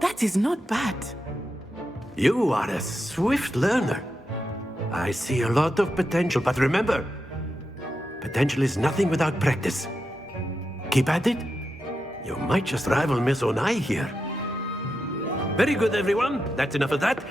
That is not bad. You are a swift learner. I see a lot of potential, but remember, potential is nothing without practice. Keep at it. You might just rival Miss Onai here. Very good, everyone. That's enough of that.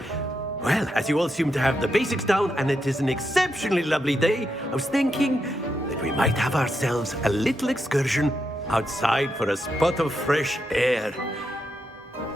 Well, as you all seem to have the basics down, and it is an exceptionally lovely day, I was thinking that we might have ourselves a little excursion outside for a spot of fresh air.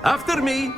After me.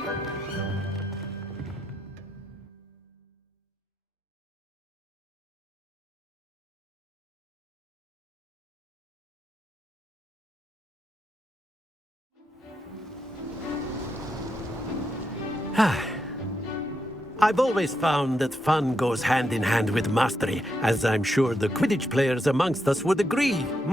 I've always found that fun goes hand in hand with mastery, as I'm sure the Quidditch players amongst us would agree.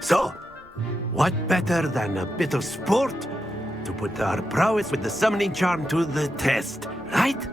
So, what better than a bit of sport to put our prowess with the summoning charm to the test, right?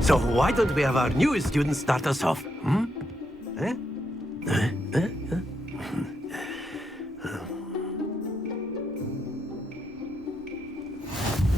So why don't we have our newest student start us off?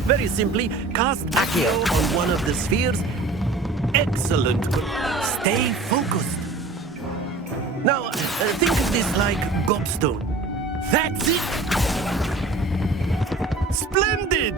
Very simply, cast Accio on one of the spheres. Excellent. Stay focused. Now, think of this like gobstone. That's it! Splendid!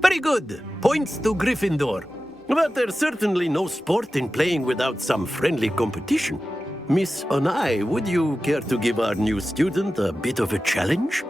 Very good. Points to Gryffindor. But there's certainly no sport in playing without some friendly competition. Miss Onai, would you care to give our new student a bit of a challenge?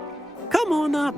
Come on up.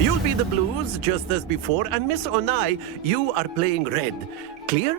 You'll be the blues, just as before, and Miss Onai, you are playing red. Clear?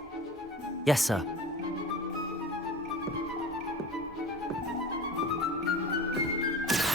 Yes, sir.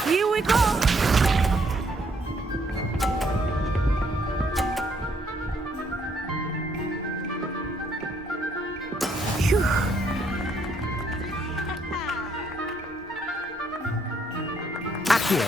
Here we go! Phew. Accio!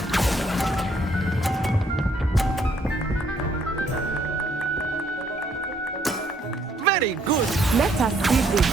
Very good! Let us see this.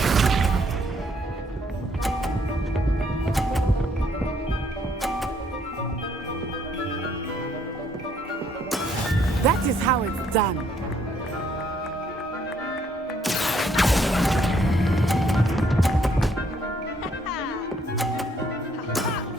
That is how it's done.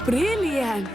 Brilliant!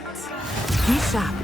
Be sharp.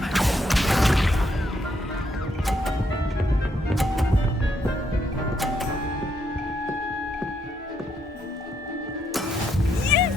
Yes!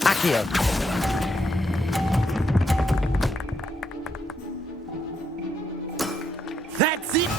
Accio! That's it!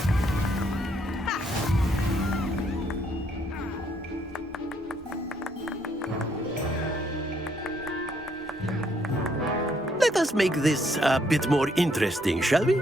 Let us make this a bit more interesting, shall we?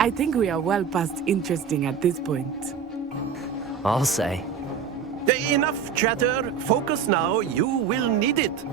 I think we are well past interesting at this point. I'll say. Enough chatter. Focus now. You will need it.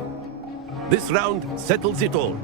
This round settles it all.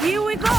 Here we go!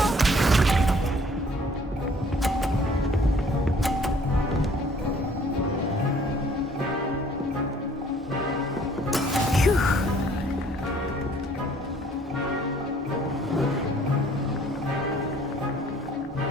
Phew.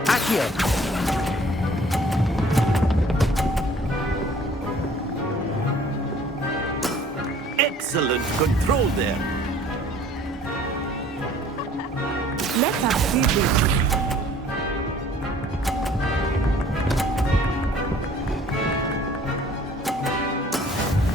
Accio! excellent control there. Let us see this.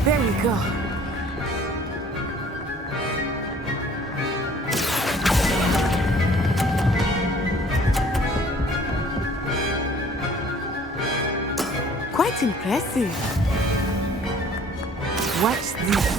There we go. Quite impressive. Watch this.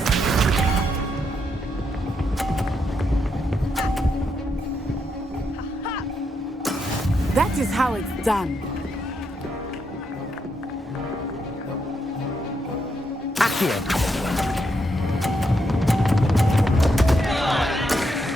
That is how it's done.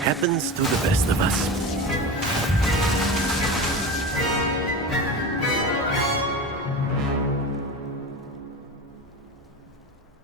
Happens to the best of us.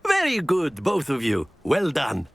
Very good, both of you. Well done.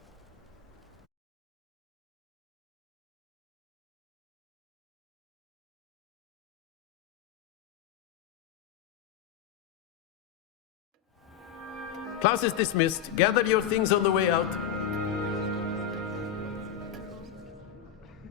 Class is dismissed. Gather your things on the way out.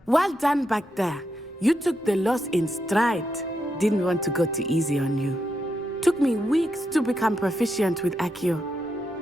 Well done back there. You took the loss in stride. Didn't want to go too easy on you. Took me weeks to become proficient with Accio.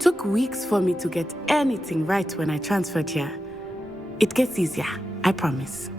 Took weeks for me to get anything right when I transferred here. It gets easier, I promise.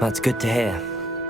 That's good to hear.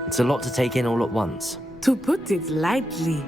It's a lot to take in all at once. To put it lightly,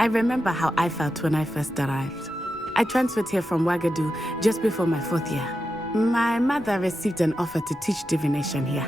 I remember how I felt when I first arrived. I transferred here from Ouagadougou just before my 4th year. My mother received an offer to teach divination here.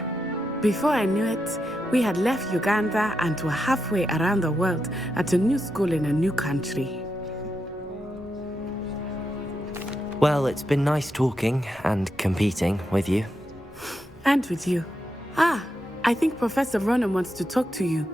Before I knew it, we had left Uganda and were halfway around the world at a new school in a new country. Well, it's been nice talking and competing with you. And with you. Ah, I think Professor Ronan wants to talk to you.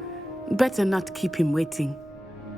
Better not keep him waiting.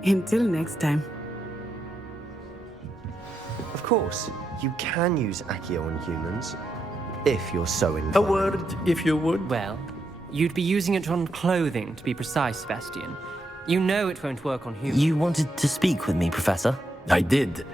Until next time. Of course, you can use Accio on humans, if you're so inclined. A word, if you would. Well, you'd be using it on clothing, to be precise, Sebastian. You know it won't work on humans. You wanted to speak with me, Professor? I did.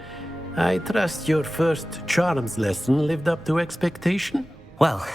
I trust your first charms lesson lived up to expectation? Well,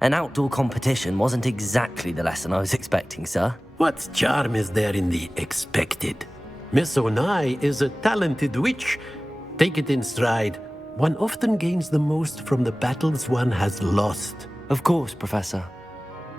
an outdoor competition wasn't exactly the lesson I was expecting, sir. What charm is there in the expected? Miss Onai is a talented witch. Take it in stride. One often gains the most from the battles one has lost. Of course, Professor.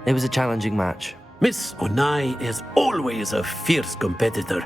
It was a challenging match. Miss Onai is always a fierce competitor,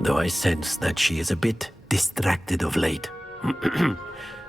though I sense that she is a bit distracted of late.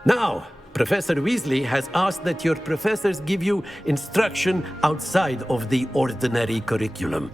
Now, Professor Weasley has asked that your professors give you instruction outside of the ordinary curriculum.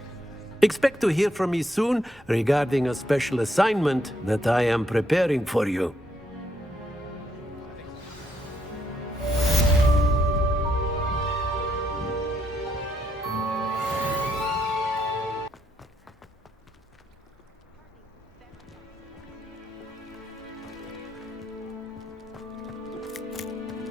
Expect to hear from me soon regarding a special assignment that I am preparing for you.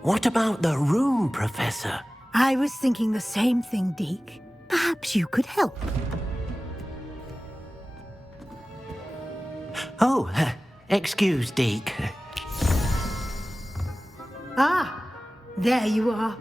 What about the room, Professor? I was thinking the same thing, Deke. Perhaps you could help. Oh, excuse, Deke. Ah, there you are.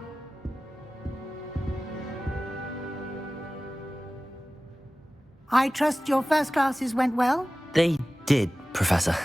I trust your first classes went well? They did, Professor.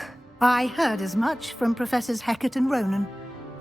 I heard as much from Professors Hecat and Ronan.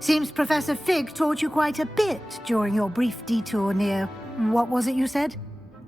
Seems Professor Fig taught you quite a bit during your brief detour near... what was it you said?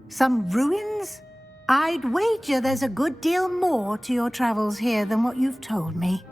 Some ruins? I'd wager there's a good deal more to your travels here than what you've told me.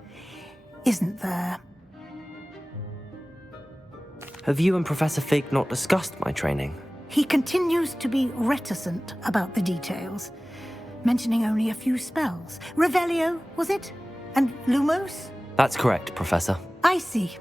Isn't there? Have you and Professor Fig not discussed my training? He continues to be reticent about the details, mentioning only a few spells. Revelio, was it? And Lumos? That's correct, Professor. I see.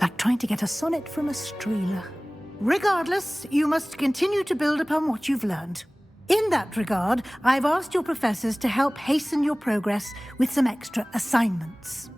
Like trying to get a sonnet from a streeler. Regardless, you must continue to build upon what you've learned. In that regard, I've asked your professors to help hasten your progress with some extra assignments.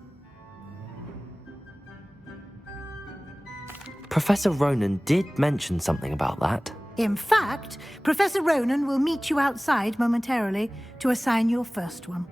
Professor Ronan did mention something about that. In fact, Professor Ronan will meet you outside momentarily to assign your first one.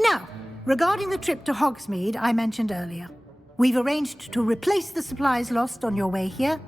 Now, regarding the trip to Hogsmeade I mentioned earlier, we've arranged to replace the supplies lost on your way here,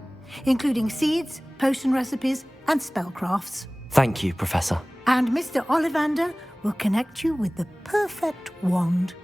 including seeds, potion recipes, and spellcrafts. Thank you, Professor. And Mr. Ollivander will connect you with the perfect wand.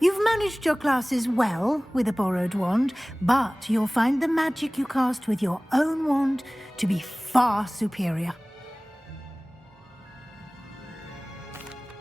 You've managed your classes well with a borrowed wand, but you'll find the magic you cast with your own wand to be far superior.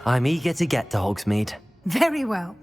I'm eager to get to Hogsmeade. Very well.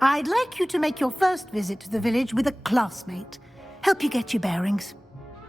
I'd like you to make your first visit to the village with a classmate. Help you get your bearings.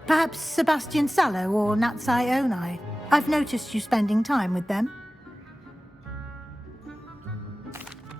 Perhaps Sebastian Sallow or Natsai Onai. I've noticed you spending time with them.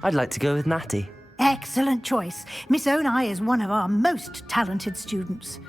I'd like to go with Natty. Excellent choice. Miss Onai is one of our most talented students.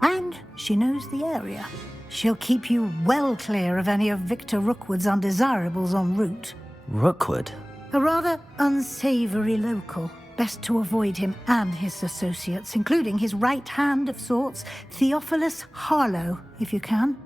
And she knows the area. She'll keep you well clear of any of Victor Rookwood's undesirables en route. Rookwood? A rather unsavory local. Best to avoid him and his associates, including his right hand of sorts, Theophilus Harlow, if you can.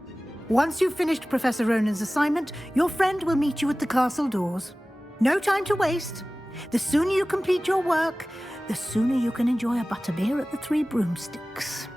Once you've finished Professor Ronan's assignment, your friend will meet you at the castle doors. No time to waste. The sooner you complete your work, the sooner you can enjoy a butterbeer at the Three Broomsticks.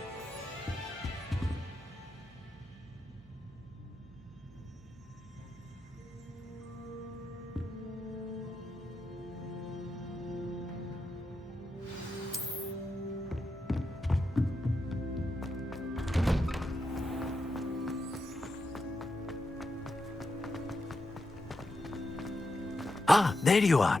Ah, there you are.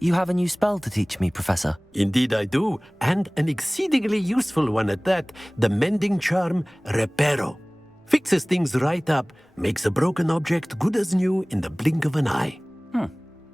You have a new spell to teach me, Professor. Indeed I do, and an exceedingly useful one at that, the mending charm Reparo. Fixes things right up, makes a broken object good as new in the blink of an eye.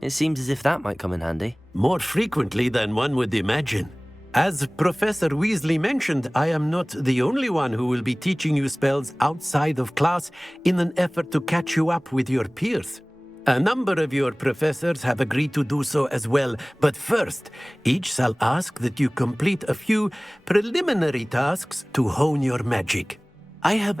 It seems as if that might come in handy. More frequently than one would imagine. As Professor Weasley mentioned, I am not the only one who will be teaching you spells outside of class in an effort to catch you up with your peers. A number of your professors have agreed to do so as well, but first, each shall ask that you complete a few preliminary tasks to hone your magic. I have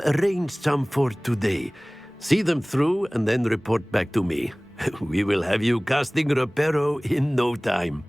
arranged some for today. See them through and then report back to me. We will have you casting Reparo in no time.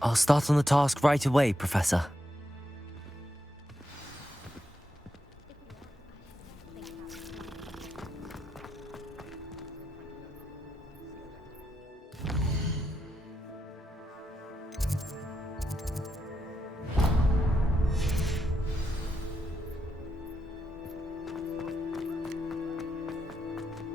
I'll start on the task right away, Professor.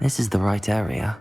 This is the right area.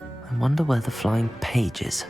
I wonder where the flying page is.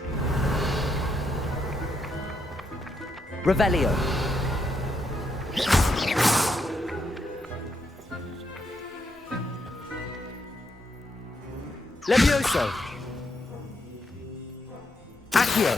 Revelio! Levioso! Accio!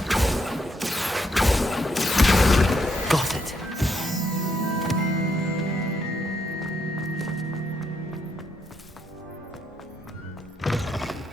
Got it.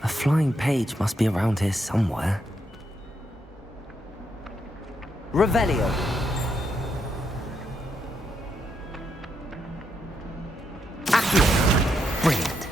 A flying page must be around here somewhere. Revelio! Accio! Brilliant.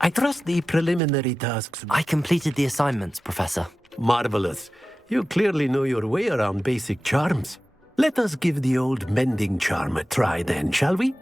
I trust the preliminary tasks. I completed the assignments, Professor. Marvelous. You clearly know your way around basic charms. Let us give the old mending charm a try then, shall we?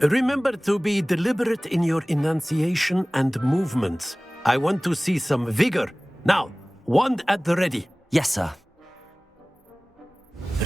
Remember to be deliberate in your enunciation and movements. I want to see some vigor. Now, wand at the ready. Yes, sir.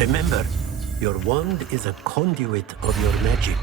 Remember, your wand is a conduit of your magic.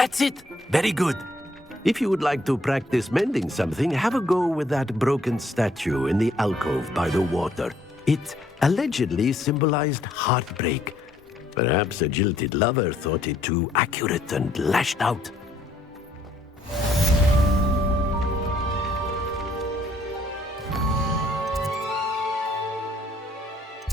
That's it. Very good. If you would like to practice mending something, have a go with that broken statue in the alcove by the water. It allegedly symbolized heartbreak. Perhaps a jilted lover thought it too accurate and lashed out.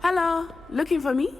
Hello, looking for me?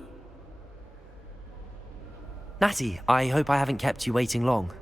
Natty, I hope I haven't kept you waiting long.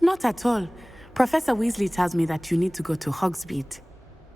Not at all. Professor Weasley tells me that you need to go to Hogsmeade.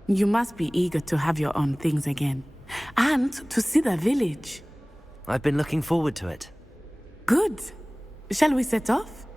You must be eager to have your own things again. And to see the village. I've been looking forward to it. Good. Shall we set off?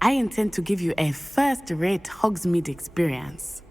I intend to give you a first-rate Hogsmeade experience.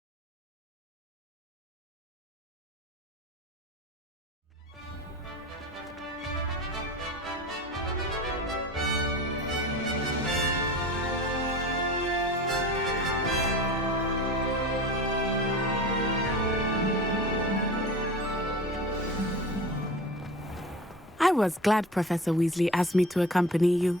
I was glad Professor Weasley asked me to accompany you.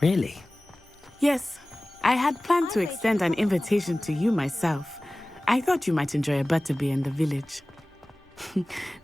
Really? Yes, I had planned to extend an invitation to you myself. I thought you might enjoy a butterbeer in the village.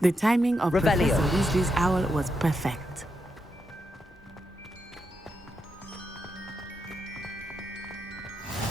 The timing of Revelio. Professor Weasley's owl was perfect.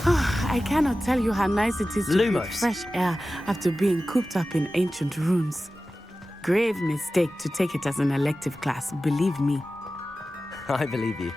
I cannot tell you how nice it is to breathe fresh air after being cooped up in ancient rooms. Grave mistake to take it as an elective class, believe me. I believe you.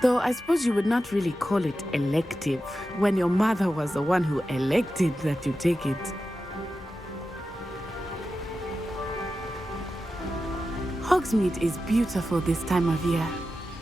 Though I suppose you would not really call it elective when your mother was the one who elected that you take it. Hogsmeade is beautiful this time of year.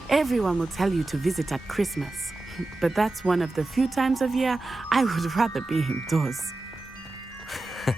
Everyone will tell you to visit at Christmas, but that's one of the few times of year I would rather be indoors.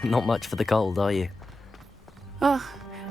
Not much for the cold, are you? Oh,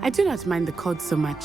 I do not mind the cold so much,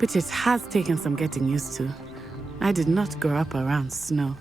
but it has taken some getting used to. I did not grow up around snow.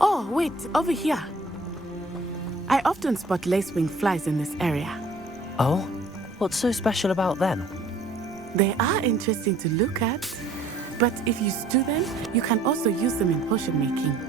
Oh, wait, over here. I often spot lacewing flies in this area. Oh? What's so special about them? They are interesting to look at, but if you stew them, you can also use them in potion making.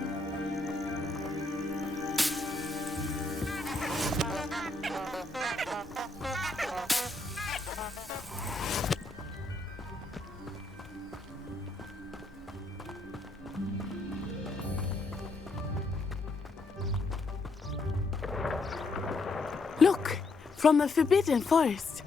Look, from the Forbidden Forest,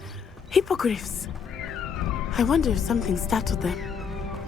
hippogriffs. I wonder if something startled them.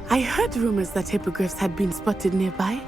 I heard rumors that hippogriffs had been spotted nearby.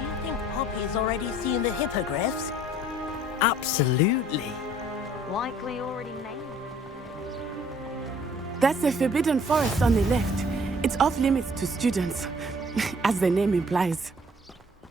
You think Poppy's already seen the hippogriffs? Absolutely. Likely already named. That's the Forbidden Forest on the left. It's off limits to students, as the name implies.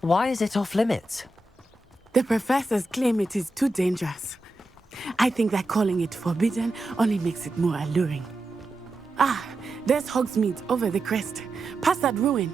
Why is it off limits? The professors claim it is too dangerous. I think that calling it forbidden only makes it more alluring. Ah, there's Hogsmeade over the crest. Past that ruin.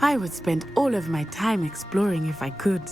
I would spend all of my time exploring if I could.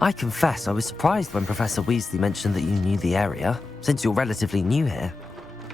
I confess I was surprised when Professor Weasley mentioned that you knew the area, since you're relatively new here.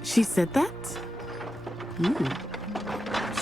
She said that?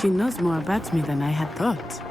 She knows more about me than I had thought.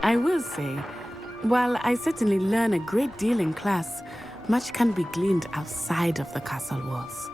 I will say, while I certainly learn a great deal in class, much can be gleaned outside of the castle walls.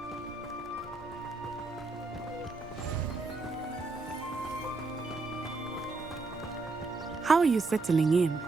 How are you settling in?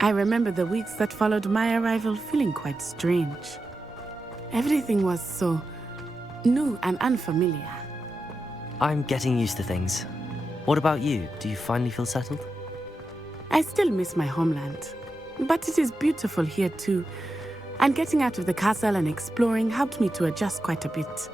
I remember the weeks that followed my arrival feeling quite strange. Everything was so new and unfamiliar. I'm getting used to things. What about you? Do you finally feel settled? I still miss my homeland, but it is beautiful here too. And getting out of the castle and exploring helped me to adjust quite a bit.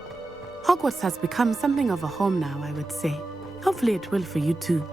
Hogwarts has become something of a home now, I would say. Hopefully it will for you too.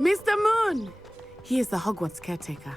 Mr. Moon! He is the Hogwarts caretaker.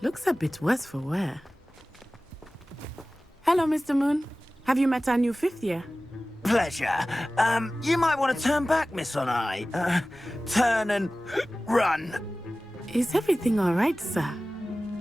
Looks a bit worse for wear. Hello, Mr. Moon. Have you met our new 5th year? Pleasure. You might want to turn back, Miss Onai. Turn and run. Is everything all right, sir?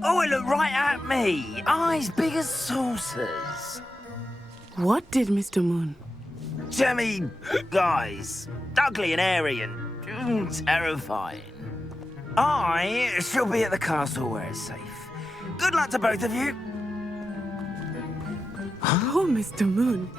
Oh, it looked right at me. Eyes big as saucers. What did Mr. Moon? Jemmy, guys. Ugly and airy and terrifying. I shall be at the castle where it's safe. Good luck to both of you. Oh, Mr. Moon.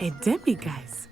A demiguise.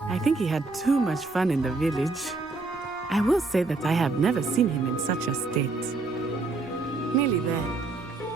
I think he had too much fun in the village. I will say that I have never seen him in such a state. Nearly there.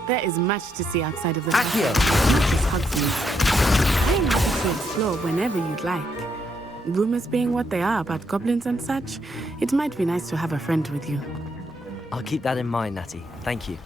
There is much to see outside of the castle. Much is Hogsmeade. I am happy to explore whenever you'd like. Rumors being what they are about goblins and such, it might be nice to have a friend with you. I'll keep that in mind, Natty. Thank you.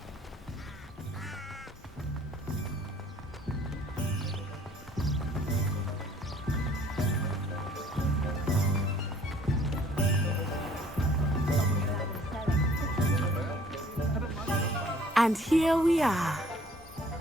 And here we are.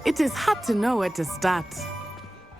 It is hard to know where to start.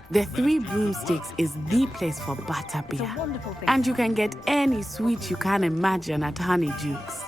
The Three Broomsticks is the place for butterbeer. And you can get any sweet you can imagine at Honeydukes.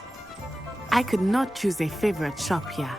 I could not choose a favorite shop here.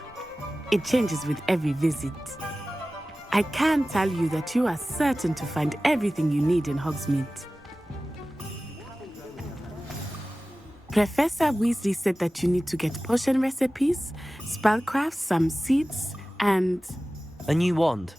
It changes with every visit. I can tell you that you are certain to find everything you need in Hogsmeade. Professor Weasley said that you need to get potion recipes, spellcrafts, some seeds, and... A new wand.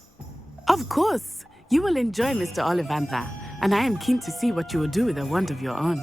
Of course! You will enjoy Mr. Ollivander, and I am keen to see what you will do with a wand of your own.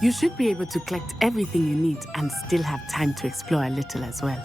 You should be able to collect everything you need and still have time to explore a little as well.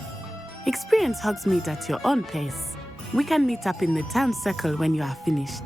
Experience Hogsmeade at your own pace. We can meet up in the town circle when you are finished.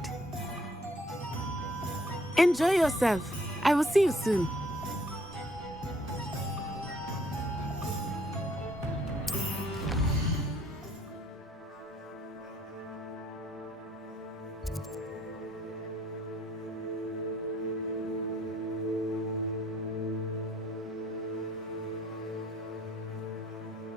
Enjoy yourself. I will see you soon.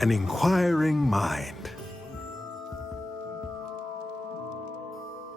An inquiring mind.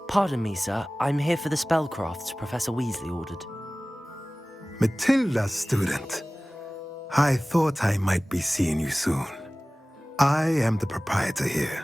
Pardon me, sir. I'm here for the spellcrafts Professor Weasley ordered. Matilda, student. I thought I might be seeing you soon. I am the proprietor here,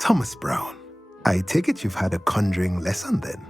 Thomas Brown. I take it you've had a conjuring lesson then?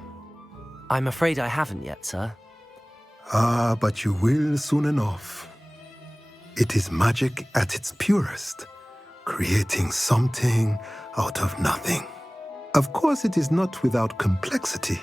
I'm afraid I haven't yet, sir. Ah, but you will soon enough. It is magic at its purest, creating something out of nothing. Of course, it is not without complexity,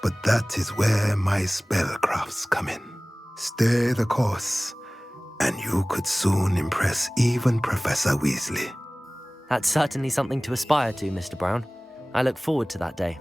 but that is where my spellcrafts come in. Stay the course, and you could soon impress even Professor Weasley. That's certainly something to aspire to, Mr. Brown. I look forward to that day.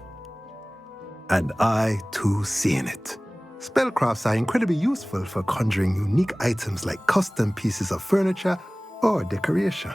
And I, too, seeing it. Spellcrafts are incredibly useful for conjuring unique items like custom pieces of furniture or decoration.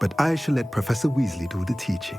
But I shall let Professor Weasley do the teaching.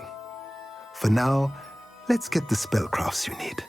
For now, let's get the spellcrafts you need.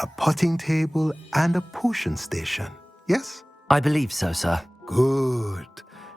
A potting table and a potion station, yes? I believe so, sir. Good.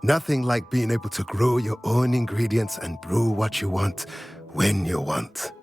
Nothing like being able to grow your own ingredients and brew what you want when you want.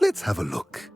Let's have a look.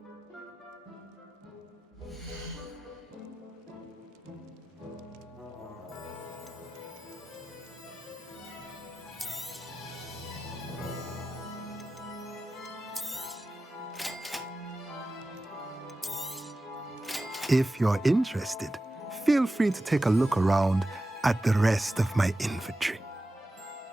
If you're interested, feel free to take a look around at the rest of my inventory.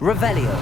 Revelio.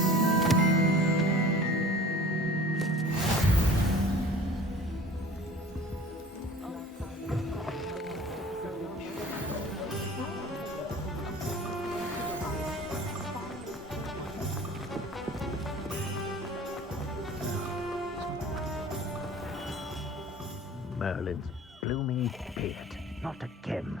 Merlin's blooming beard, not again.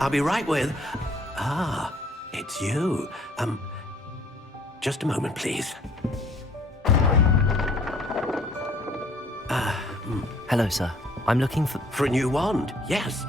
I'll be right with... Ah, it's you. Just a moment, please. Hello, sir. I'm looking for... For a new wand, yes.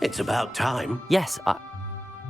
It's about time. Yes,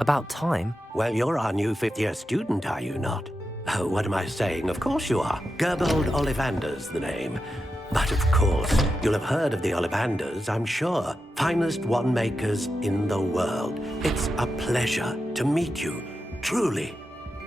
about time? Well, you're our new fifth-year student, are you not? Oh, what am I saying? Of course you are. Gerbold Ollivander's the name. But of course, you'll have heard of the Ollivanders, I'm sure. Finest wand makers in the world. It's a pleasure to meet you, truly.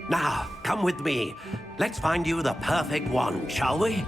Now, come with me. Let's find you the perfect wand, shall we?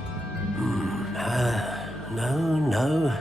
No,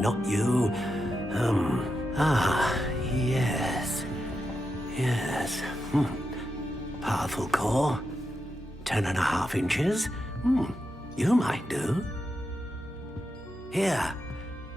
not you. Yes. Powerful core. 10.5 inches. You might do. Here,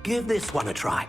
give this one a try.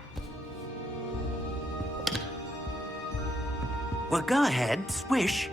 Well, go ahead, swish.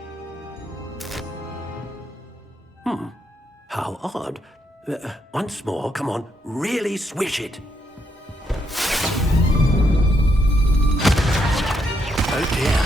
How odd. Once more, come on, really swish it. Oh dear.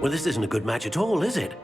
Well, this isn't a good match at all, is it?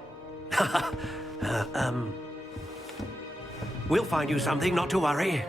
We'll find you something, not to worry.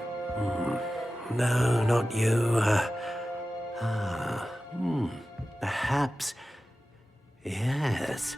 No, not you. Perhaps... Yes.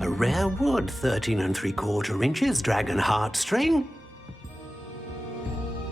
A rare wood, 13 3/4 inches, dragon heartstring.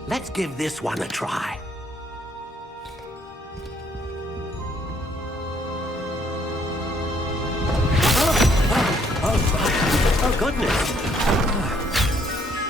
Let's give this one a try. Oh, goodness.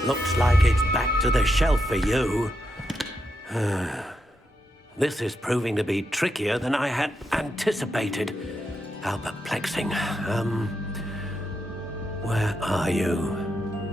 Looks like it's back to the shelf for you. This is proving to be trickier than I had anticipated. How perplexing. Where are you?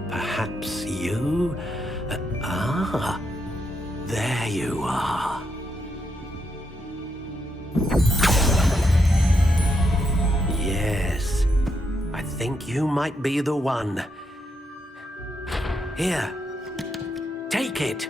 Perhaps you? There you are. Yes, I think you might be the one. Here, take it.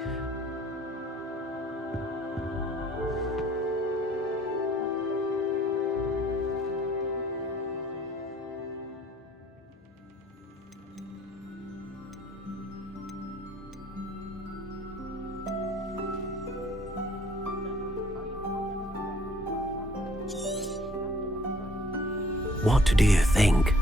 What do you think?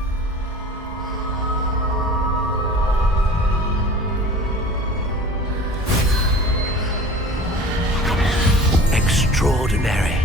Extraordinary.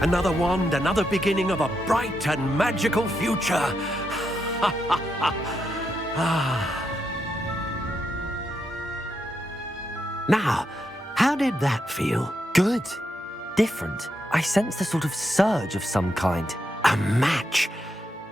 Another wand, another beginning of a bright and magical future. Now, how did that feel? Good. Different. I sensed a sort of surge of some kind. A match?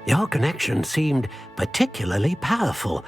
Your connection seemed particularly powerful.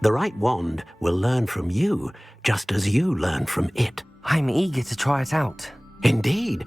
The right wand will learn from you, just as you learn from it. I'm eager to try it out. Indeed.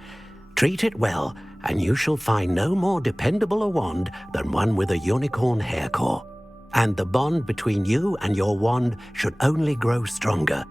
Treat it well, and you shall find no more dependable a wand than one with a unicorn hair core. And the bond between you and your wand should only grow stronger.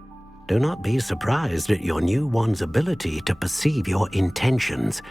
Do not be surprised at your new wand's ability to perceive your intentions,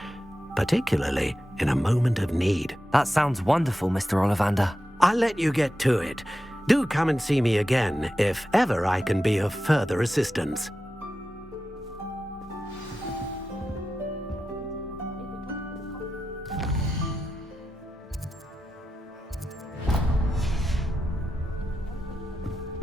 particularly in a moment of need. That sounds wonderful, Mr. Ollivander. I'll let you get to it. Do come and see me again if ever I can be of further assistance.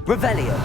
Revelio.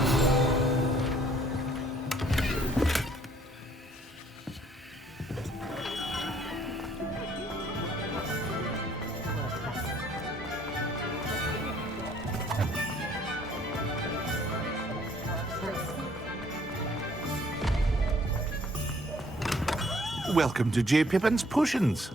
Welcome to J. Pippin's Potions.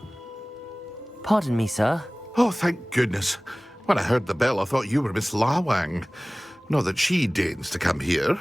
Pardon me, sir. Oh, thank goodness. When I heard the bell, I thought you were Miss Lawang. Not that she deigns to come here.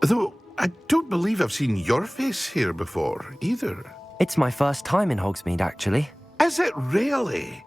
Though I don't believe I've seen your face here before, either. It's my first time in Hogsmeade, actually. Is it really?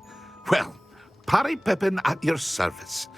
Well, Parry Pippin at your service.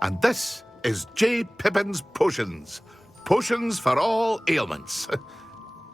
And this is J. Pippin's Potions. Potions for all ailments.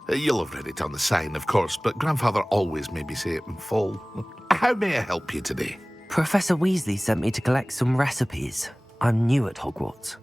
You'll have read it on the sign, of course, but Grandfather always made me say it in full. How may I help you today? Professor Weasley sent me to collect some recipes. I'm new at Hogwarts.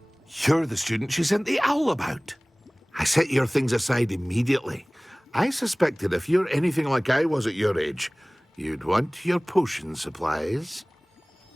You're the student she sent the owl about. I set your things aside immediately. I suspected if you're anything like I was at your age, you'd want your potion supplies.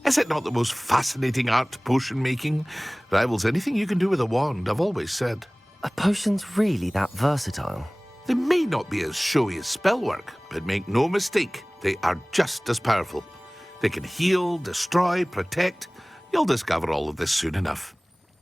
Is it not the most fascinating art, potion making? Rivals anything you can do with a wand, I've always said. Are potions really that versatile? They may not be as showy as spellwork, but make no mistake, they are just as powerful. They can heal, destroy, protect. You'll discover all of this soon enough.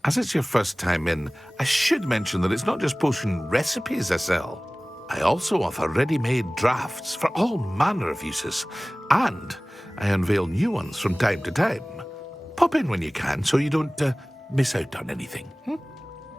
As it's your first time in, I should mention that it's not just potion recipes I sell. I also offer ready-made drafts for all manner of uses, and I unveil new ones from time to time. Pop in when you can so you don't miss out on anything.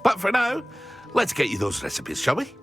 But for now, let's get you those recipes, shall we?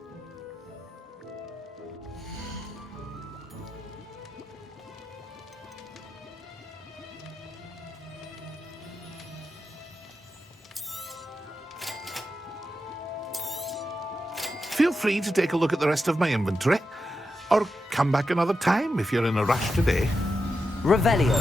Feel free to take a look at the rest of my inventory, or come back another time if you're in a rush today. Revelio.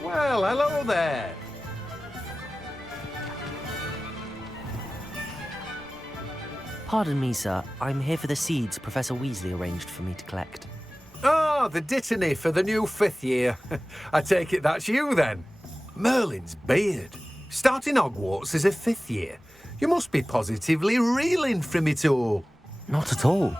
Well, hello there. Pardon me, sir. I'm here for the seeds Professor Weasley arranged for me to collect. Oh, the dittany for the new 5th year. I take it that's you, then. Merlin's beard. Starting Hogwarts as a 5th year. You must be positively reeling from it all. Not at all.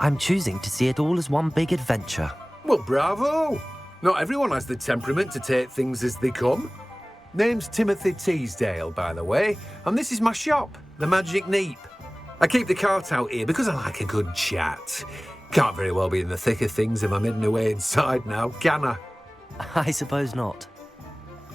I'm choosing to see it all as one big adventure. Well, bravo. Not everyone has the temperament to take things as they come. Name's Timothy Teasdale, by the way, and this is my shop, the Magic Neep. I keep the cart out here because I like a good chat. Can't very well be in the thick of things if I'm hidden away inside now, can I? I suppose not.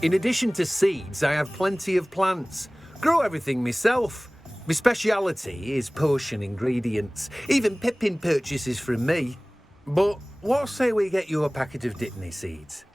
In addition to seeds, I have plenty of plants. Grow everything myself. My speciality is potion ingredients. Even Pippin purchases from me. But what say we get you a packet of dittany seeds?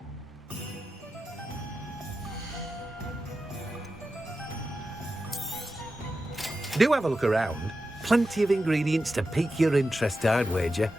Do have a look around. Plenty of ingredients to pique your interest, I'd wager.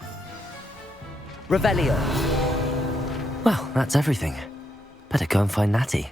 Revelio. Well, that's everything. Better go and find Natty.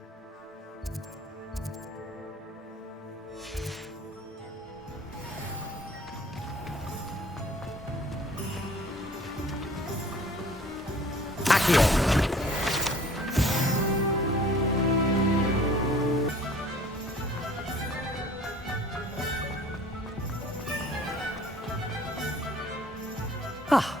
Ah,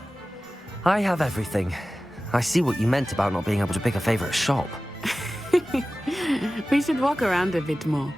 I have everything. I see what you meant about not being able to pick a favorite shop. We should walk around a bit more.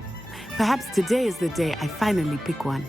Perhaps today is the day I finally pick one.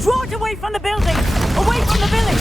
Draw it away from the building! Away from the village!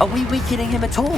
Are we weakening him at all?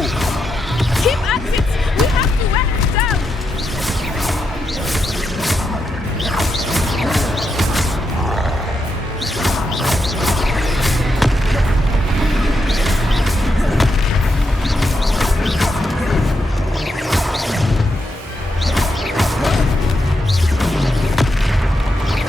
Keep at it! We have to wear it down!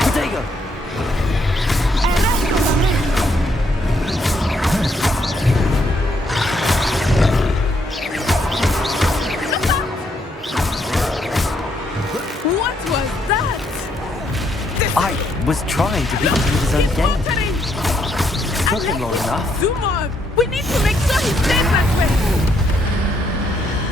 Potato! What was that? I was trying to beat him with his own game. Took him long enough. Do more! We need to make sure he stays that way!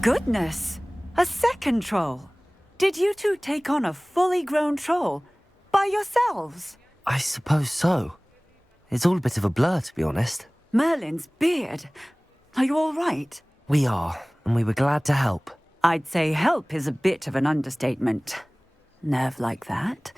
Goodness! A second troll! Did you two take on a fully grown troll? By yourselves? I suppose so. It's all a bit of a blur, to be honest. Merlin's beard. Are you all right? We are, and we were glad to help. I'd say help is a bit of an understatement. Nerve like that.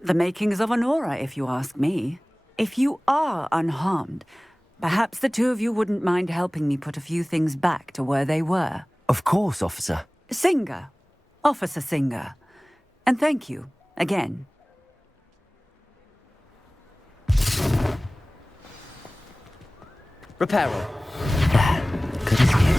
The makings of an aura, if you ask me. If you are unharmed, perhaps the two of you wouldn't mind helping me put a few things back to where they were. Of course, officer. Singer. Officer Singer. And thank you, again. Reparo. Good as new.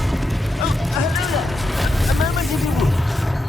A moment if you will.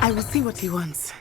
I will see what he wants.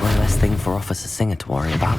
One less thing for Officer Singer to worry about.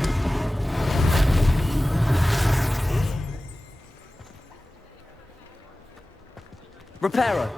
Reparo.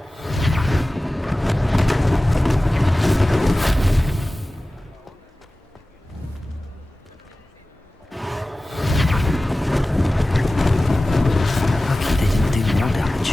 Lucky they didn't do more damage.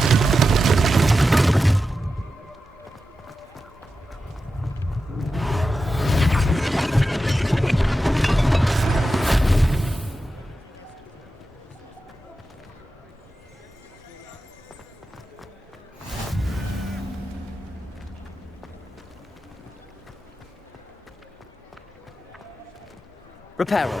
Reparo.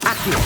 Accio.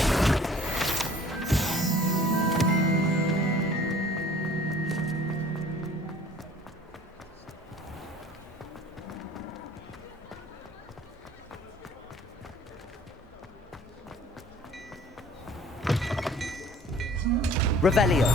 Revelio.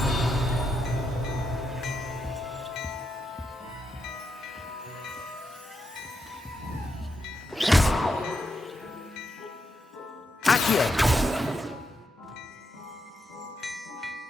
Accio.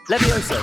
Levioso.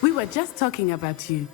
We We were just talking about you.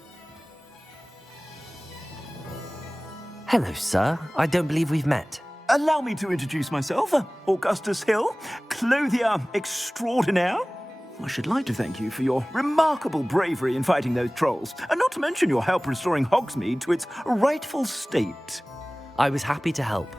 Hello, sir. I don't believe we've met. Allow me to introduce myself. Augustus Hill, clothier extraordinaire. I should like to thank you for your remarkable bravery in fighting those trolls, and not to mention your help restoring Hogsmeade to its rightful state. I was happy to help.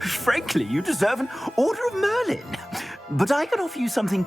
Frankly, you deserve an Order of Merlin. But I can offer you something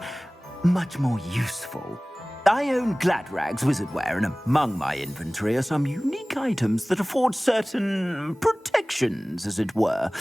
much more useful. I own Gladrag's wizardware, and among my inventory are some unique items that afford certain protections, as it were.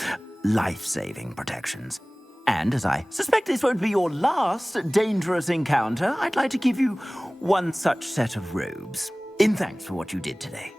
Life-saving protections. And as I suspect this won't be your last dangerous encounter, I'd like to give you one such set of robes, in thanks for what you did today.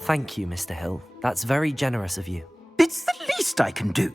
Thank you, Mr. Hill. That's very generous of you. It's the least I can do.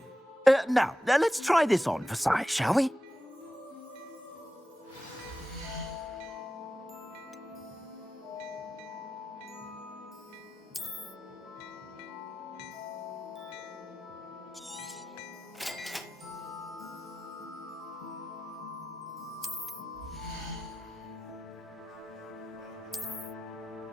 Now, let's try this on for size, shall we?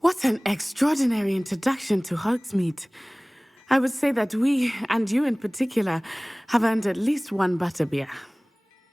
What an extraordinary introduction to Hogsmeade. I would say that we, and you in particular, have earned at least one butterbeer.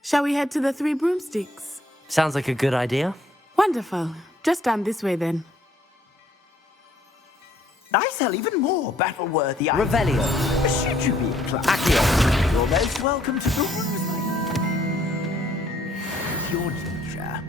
Shall we head to the Three Broomsticks? Sounds like a good idea. Wonderful. Just down this way then. I sell even more battle-worthy items. Revelio. Should you be inclined? Accio. You're most welcome to peruse my... Your leisure.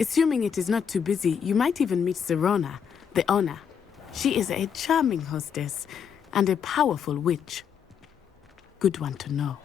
Assuming it is not too busy, you might even meet Sirona, the owner. She is a charming hostess and a powerful witch. Good one to know.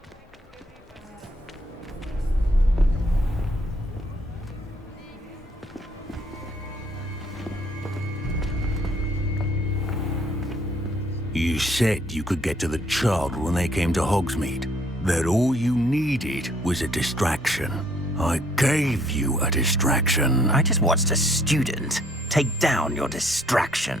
You said you could get to the child when they came to Hogsmeade. That all you needed was a distraction. I gave you a distraction. I just watched a student take down your distraction.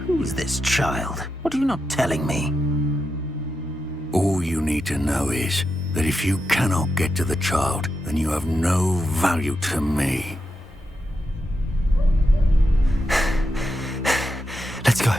Who's this child? What are you not telling me? All you need to know is that if you cannot get to the child, then you have no value to me. Let's go.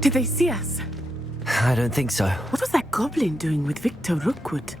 Did they see us? I don't think so. What was that goblin doing with Victor Rookwood?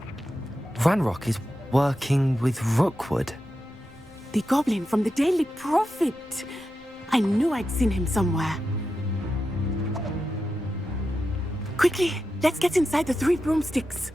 Ranrock is working with Rookwood. The goblin from the Daily Prophet. I knew I'd seen him somewhere. Quickly, let's get inside the Three Broomsticks.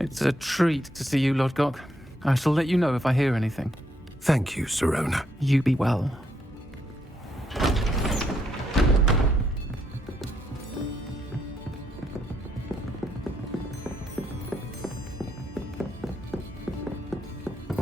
It's a treat to see you, Lodgok. I shall let you know if I hear anything. Thank you, Sirona. You be well.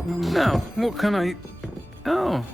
Now, what can I... Oh,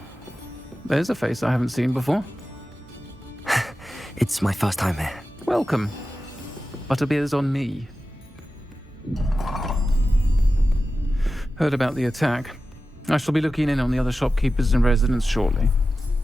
there's a face I haven't seen before. It's my first time here. Welcome. Butterbeer's on me. Heard about the attack. I shall be looking in on the other shopkeepers and residents shortly.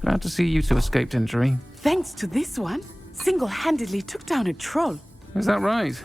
Glad to see you two escaped injury. Thanks to this one, single-handedly took down a troll. Is that right?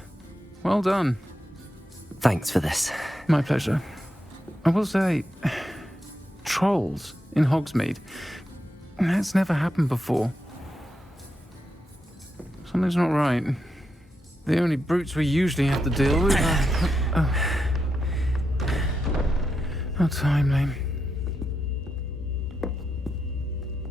Well done. Thanks for this. My pleasure. I will say, trolls in Hogsmeade. That's never happened before. Something's not right. The only brutes we usually have to deal with are... How timely.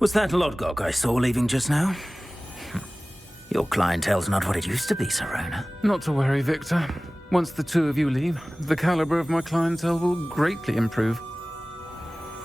Was that Lodgok I saw leaving just now? Your clientele's not what it used to be, Sirona. Not to worry, Victor. Once the two of you leave, the caliber of my clientele will greatly improve.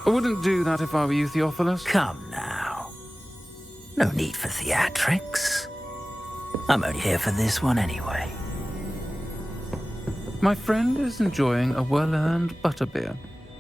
I wouldn't do that if I were you, Theophilus. Come now. No need for theatrics. I'm only here for this one anyway. My friend is enjoying a well-earned butterbeer.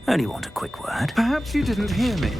Only want a quick word. Perhaps you didn't hear me.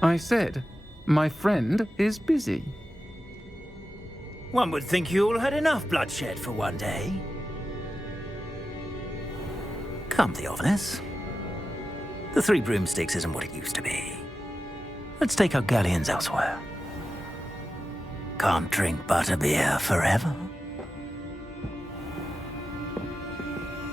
I said, my friend is busy. One would think you all had enough bloodshed for one day. Come, Theophilus. The Three Broomsticks isn't what it used to be. Let's take our galleons elsewhere. Can't drink butterbeer forever.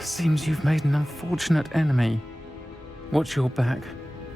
Seems you've made an unfortunate enemy. Watch your back.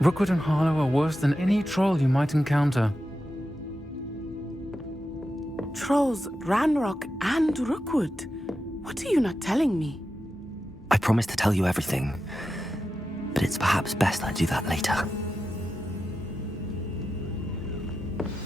Rookwood and Harlow are worse than any troll you might encounter. Trolls, Ranrock, and Rookwood. What are you not telling me? I promised to tell you everything, but it's perhaps best I do that later.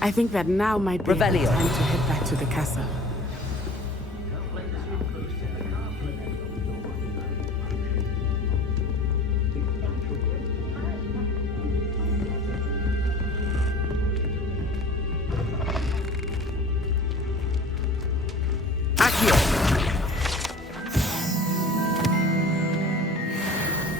I think that now might be the time to head back to the castle.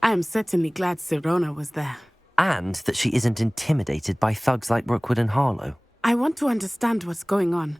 I am certainly glad Sirona was there. And that she isn't intimidated by thugs like Rookwood and Harlow. I want to understand what's going on,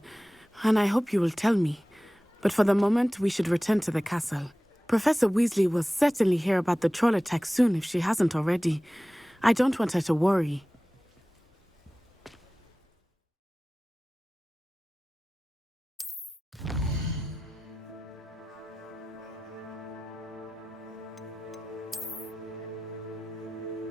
and I hope you will tell me. But for the moment, we should return to the castle. Professor Weasley will certainly hear about the troll attack soon if she hasn't already. I don't want her to worry.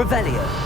Revelio.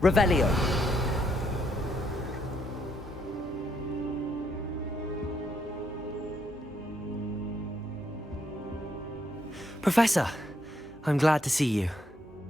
Revelio. Professor, I'm glad to see you.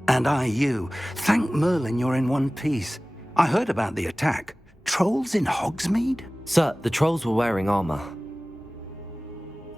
And I you. Thank Merlin you're in one piece. I heard about the attack. Trolls in Hogsmeade? Sir, the trolls were wearing armor.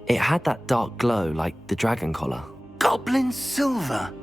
It had that dark glow like the dragon collar. Goblin silver!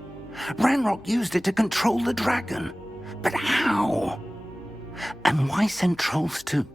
Ranrock used it to control the dragon. But how? And why send trolls to...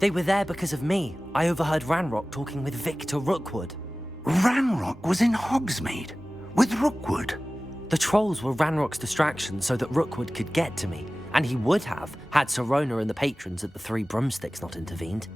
They were there because of me. I overheard Ranrock talking with Victor Rookwood. Ranrock was in Hogsmeade? With Rookwood? The trolls were Ranrock's distraction so that Rookwood could get to me. And he would have, had Sirona and the patrons at the Three Broomsticks not intervened.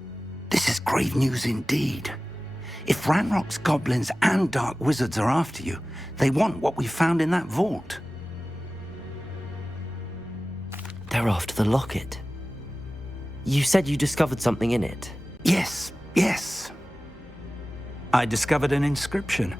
This is grave news indeed. If Ranrock's goblins and dark wizards are after you, they want what we found in that vault. They're after the locket. You said you discovered something in it. Yes. I discovered an inscription.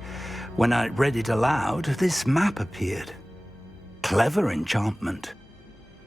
When I read it aloud, this map appeared. Clever enchantment.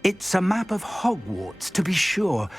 It's a map of Hogwarts, to be sure,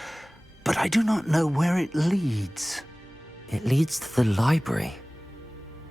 but I do not know where it leads. It leads to the library.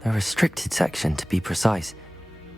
A restricted section, to be precise,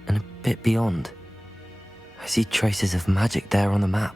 and a bit beyond. I see traces of magic there on the map.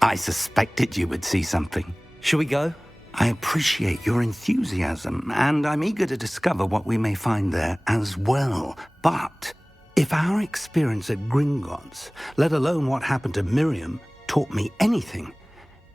I suspected you would see something. Shall we go? I appreciate your enthusiasm, and I'm eager to discover what we may find there as well. But if our experience at Gringotts, let alone what happened to Miriam, taught me anything,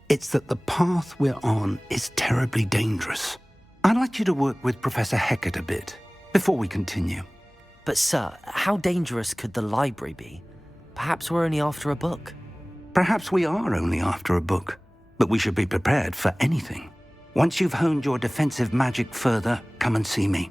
it's that the path we're on is terribly dangerous. I'd like you to work with Professor Hecat a bit before we continue. But sir, how dangerous could the library be? Perhaps we're only after a book. Perhaps we are only after a book, but we should be prepared for anything. Once you've honed your defensive magic further, come and see me.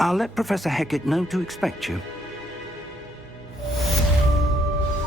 I'll let Professor Hecat know to expect you.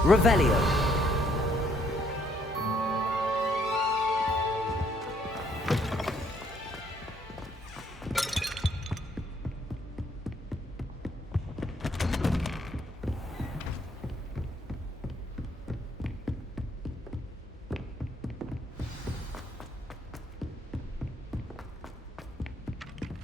Revelio.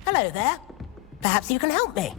Hello there. Perhaps you can help me.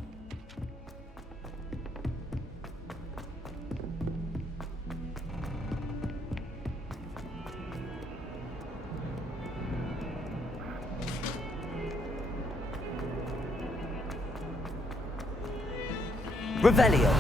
Revelio.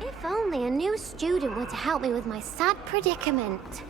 If only a new student were to help me with my sad predicament.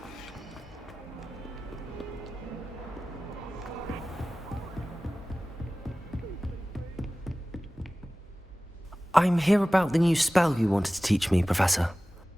I'm here about the new spell you wanted to teach me, Professor.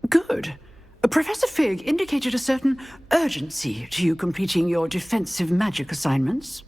Good. Professor Fig indicated a certain urgency to you completing your defensive magic assignments.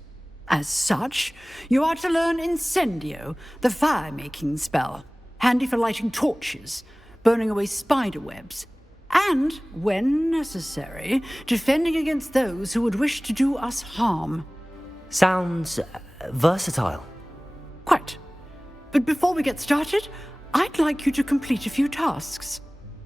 As such, you are to learn Incendio, the fire-making spell, handy for lighting torches, burning away spider webs, and, when necessary, defending against those who would wish to do us harm. Sounds versatile. Quite. But before we get started, I'd like you to complete a few tasks.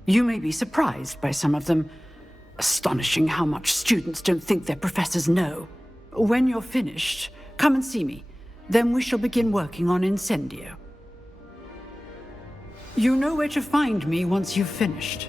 You may be surprised by some of them. Astonishing how much students don't think their professors know. When you're finished, come and see me. Then we shall begin working on Incendio. You know where to find me once you've finished.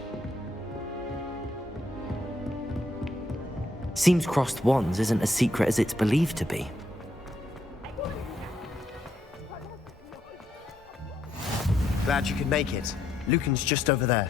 Seems crossed wands isn't as secret as it's believed to be. Glad you could make it. Lucan's just over there.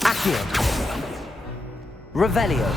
Accio. Revelio.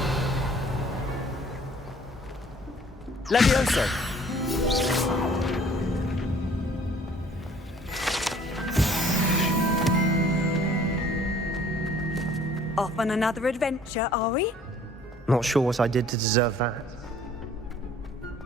Levioso. Off on another adventure, are we? Not sure what I did to deserve that.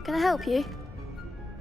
Can I help you?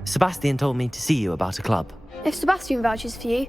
Sebastian told me to see you about a club. If Sebastian vouches for you,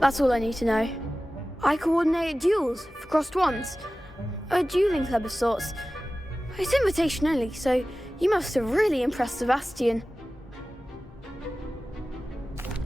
that's all I need to know. I coordinate duels for crossed wands. A dueling club of sorts. It's invitation only, so you must have really impressed Sebastian.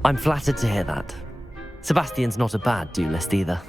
I'm flattered to hear that. Sebastian's not a bad duelist either.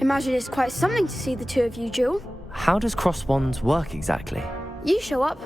Imagine it's quite something to see the two of you duel. How does crossed wands work exactly? You show up,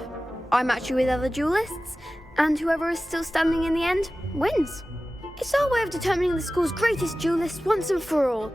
I match you with other duelists, and whoever is still standing in the end wins. It's our way of determining the school's greatest duelist once and for all.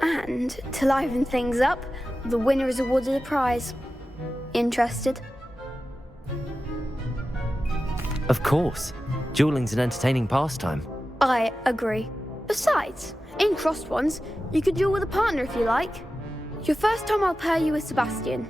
And to liven things up, the winner is awarded a prize. Interested? Of course. Dueling's an entertaining pastime. I agree. Besides, in crossed ones, you could duel with a partner if you like. Your first time I'll pair you with Sebastian.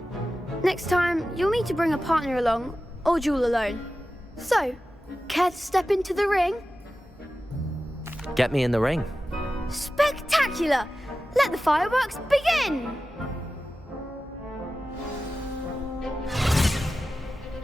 Next time, you'll need to bring a partner along, or duel alone. So, care to step into the ring? Get me in the ring. Spectacular! Let the fireworks begin!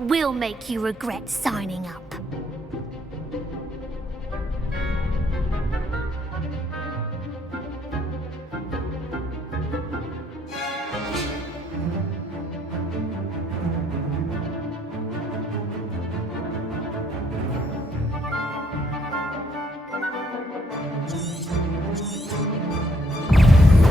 We'll make you regret signing up.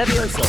Levioso!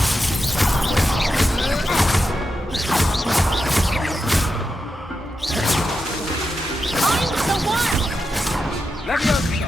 Levioso!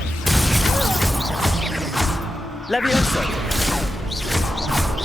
Levioso!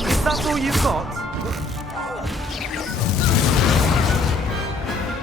Is that all you've got?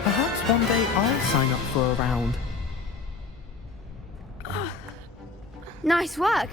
Perhaps one day I'll sign up for a round. Nice work.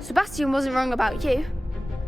Sebastian wasn't wrong about you.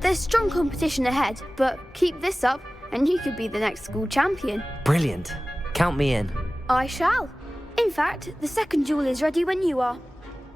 There's strong competition ahead, but keep this up and you could be the next school champion. Brilliant. Count me in. I shall. In fact, the second duel is ready when you are.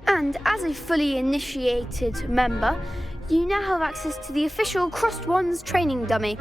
And as a fully initiated member, you now have access to the official Crossed Wands training dummy.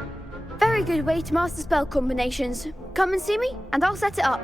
Very good way to master spell combinations. Come and see me, and I'll set it up.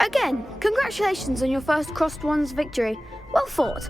Again, congratulations on your first Crossed Wands victory. Well fought.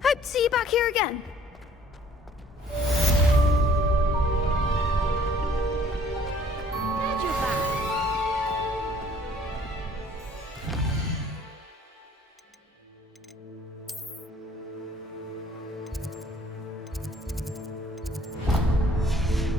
Hope to see you back here again. Glad you're back.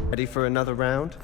Ready for another round?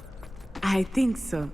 I think so.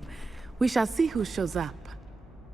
We shall see who shows up.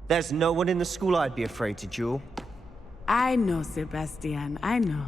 There's no one in the school I'd be afraid to duel. I know, Sebastian, I know.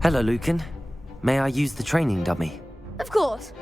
Hello, Lucan. May I use the training dummy? Of course.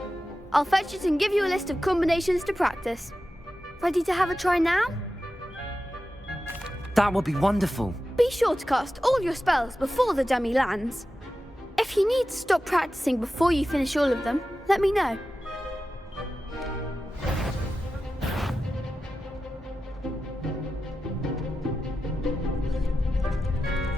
I'll fetch it and give you a list of combinations to practice. Ready to have a try now? That would be wonderful. Be sure to cast all your spells before the dummy lands. If you need to stop practicing before you finish all of them, let me know.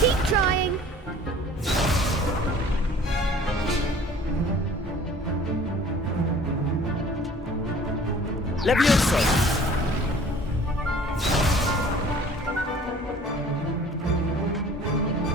Keep trying. Levioso!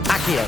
Accio!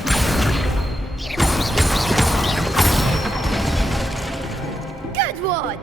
Good one.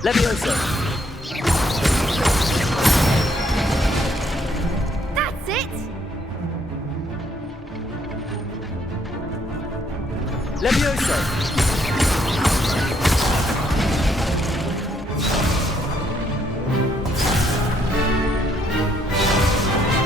Levioso! That's it. Levioso!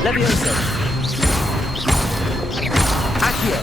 Levioso! Accio!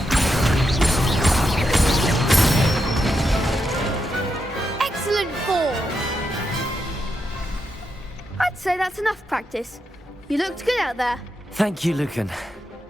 Excellent fall. I'd say that's enough practice. You looked good out there. Thank you, Lucan.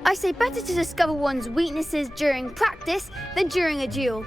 I say better to discover one's weaknesses during practice than during a duel.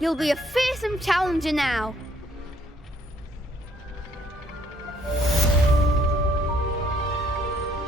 You'll be a fearsome challenger now.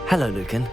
Hello, Lucan.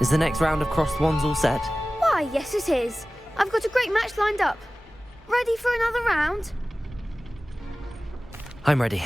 Is the next round of Crossed Wands all set? Why, yes it is. I've got a great match lined up. Ready for another round? I'm ready.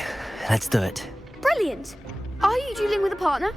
Let's do it. Brilliant. Are you dueling with a partner?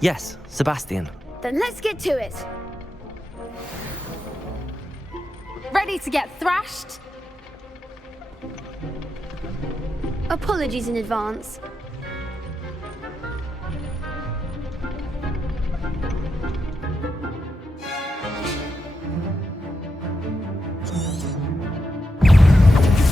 Yes, Sebastian. Then let's get to it. Ready to get thrashed? Apologies in advance.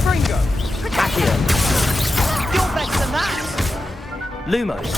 Fringo! Accio! You're better than that! Lumos!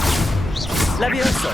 Levioso!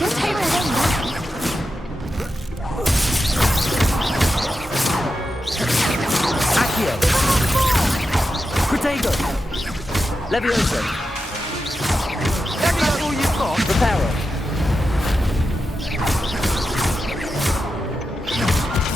Your table's on now. Accio! Protego! Levioso! That's all you've got? Reparo!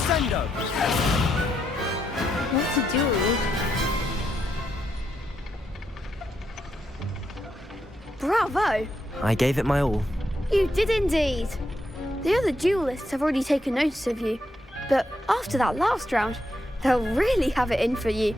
Sendo! What to do? Bravo! I gave it my all. You did indeed. The other duelists have already taken notice of you, but after that last round, they'll really have it in for you.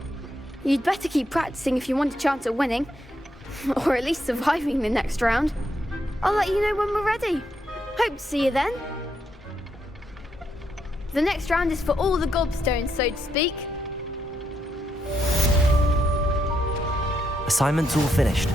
You'd better keep practicing if you want a chance at winning, or at least surviving the next round. I'll let you know when we're ready. Hope to see you then. The next round is for all the gobstones, so to speak. Assignment's all finished.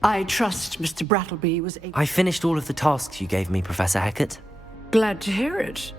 I trust Mr. Brattleby was able... I finished all of the tasks you gave me, Professor Hecat. Glad to hear it.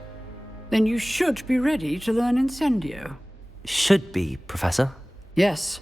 Then you should be ready to learn Incendio. Should be, Professor. Yes.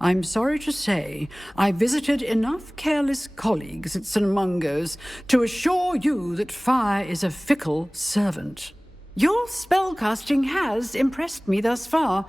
I'm sorry to say, I visited enough careless colleagues at St. Mungo's to assure you that fire is a fickle servant. Your spellcasting has impressed me thus far,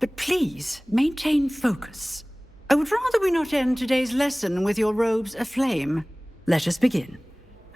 but please maintain focus. I would rather we not end today's lesson with your robes aflame. Let us begin.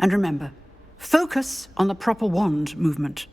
And remember, focus on the proper wand movement.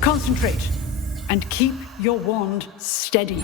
Concentrate, and keep your wand steady.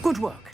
Good work.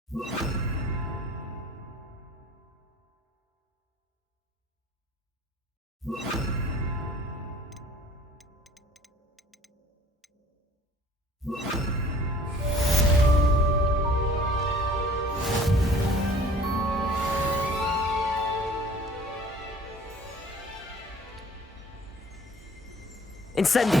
Incendio!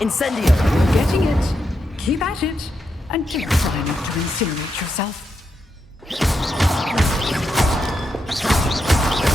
Incendio! You're getting it. Keep at it. And don't try not to incinerate yourself.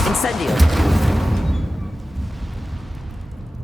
Incendio!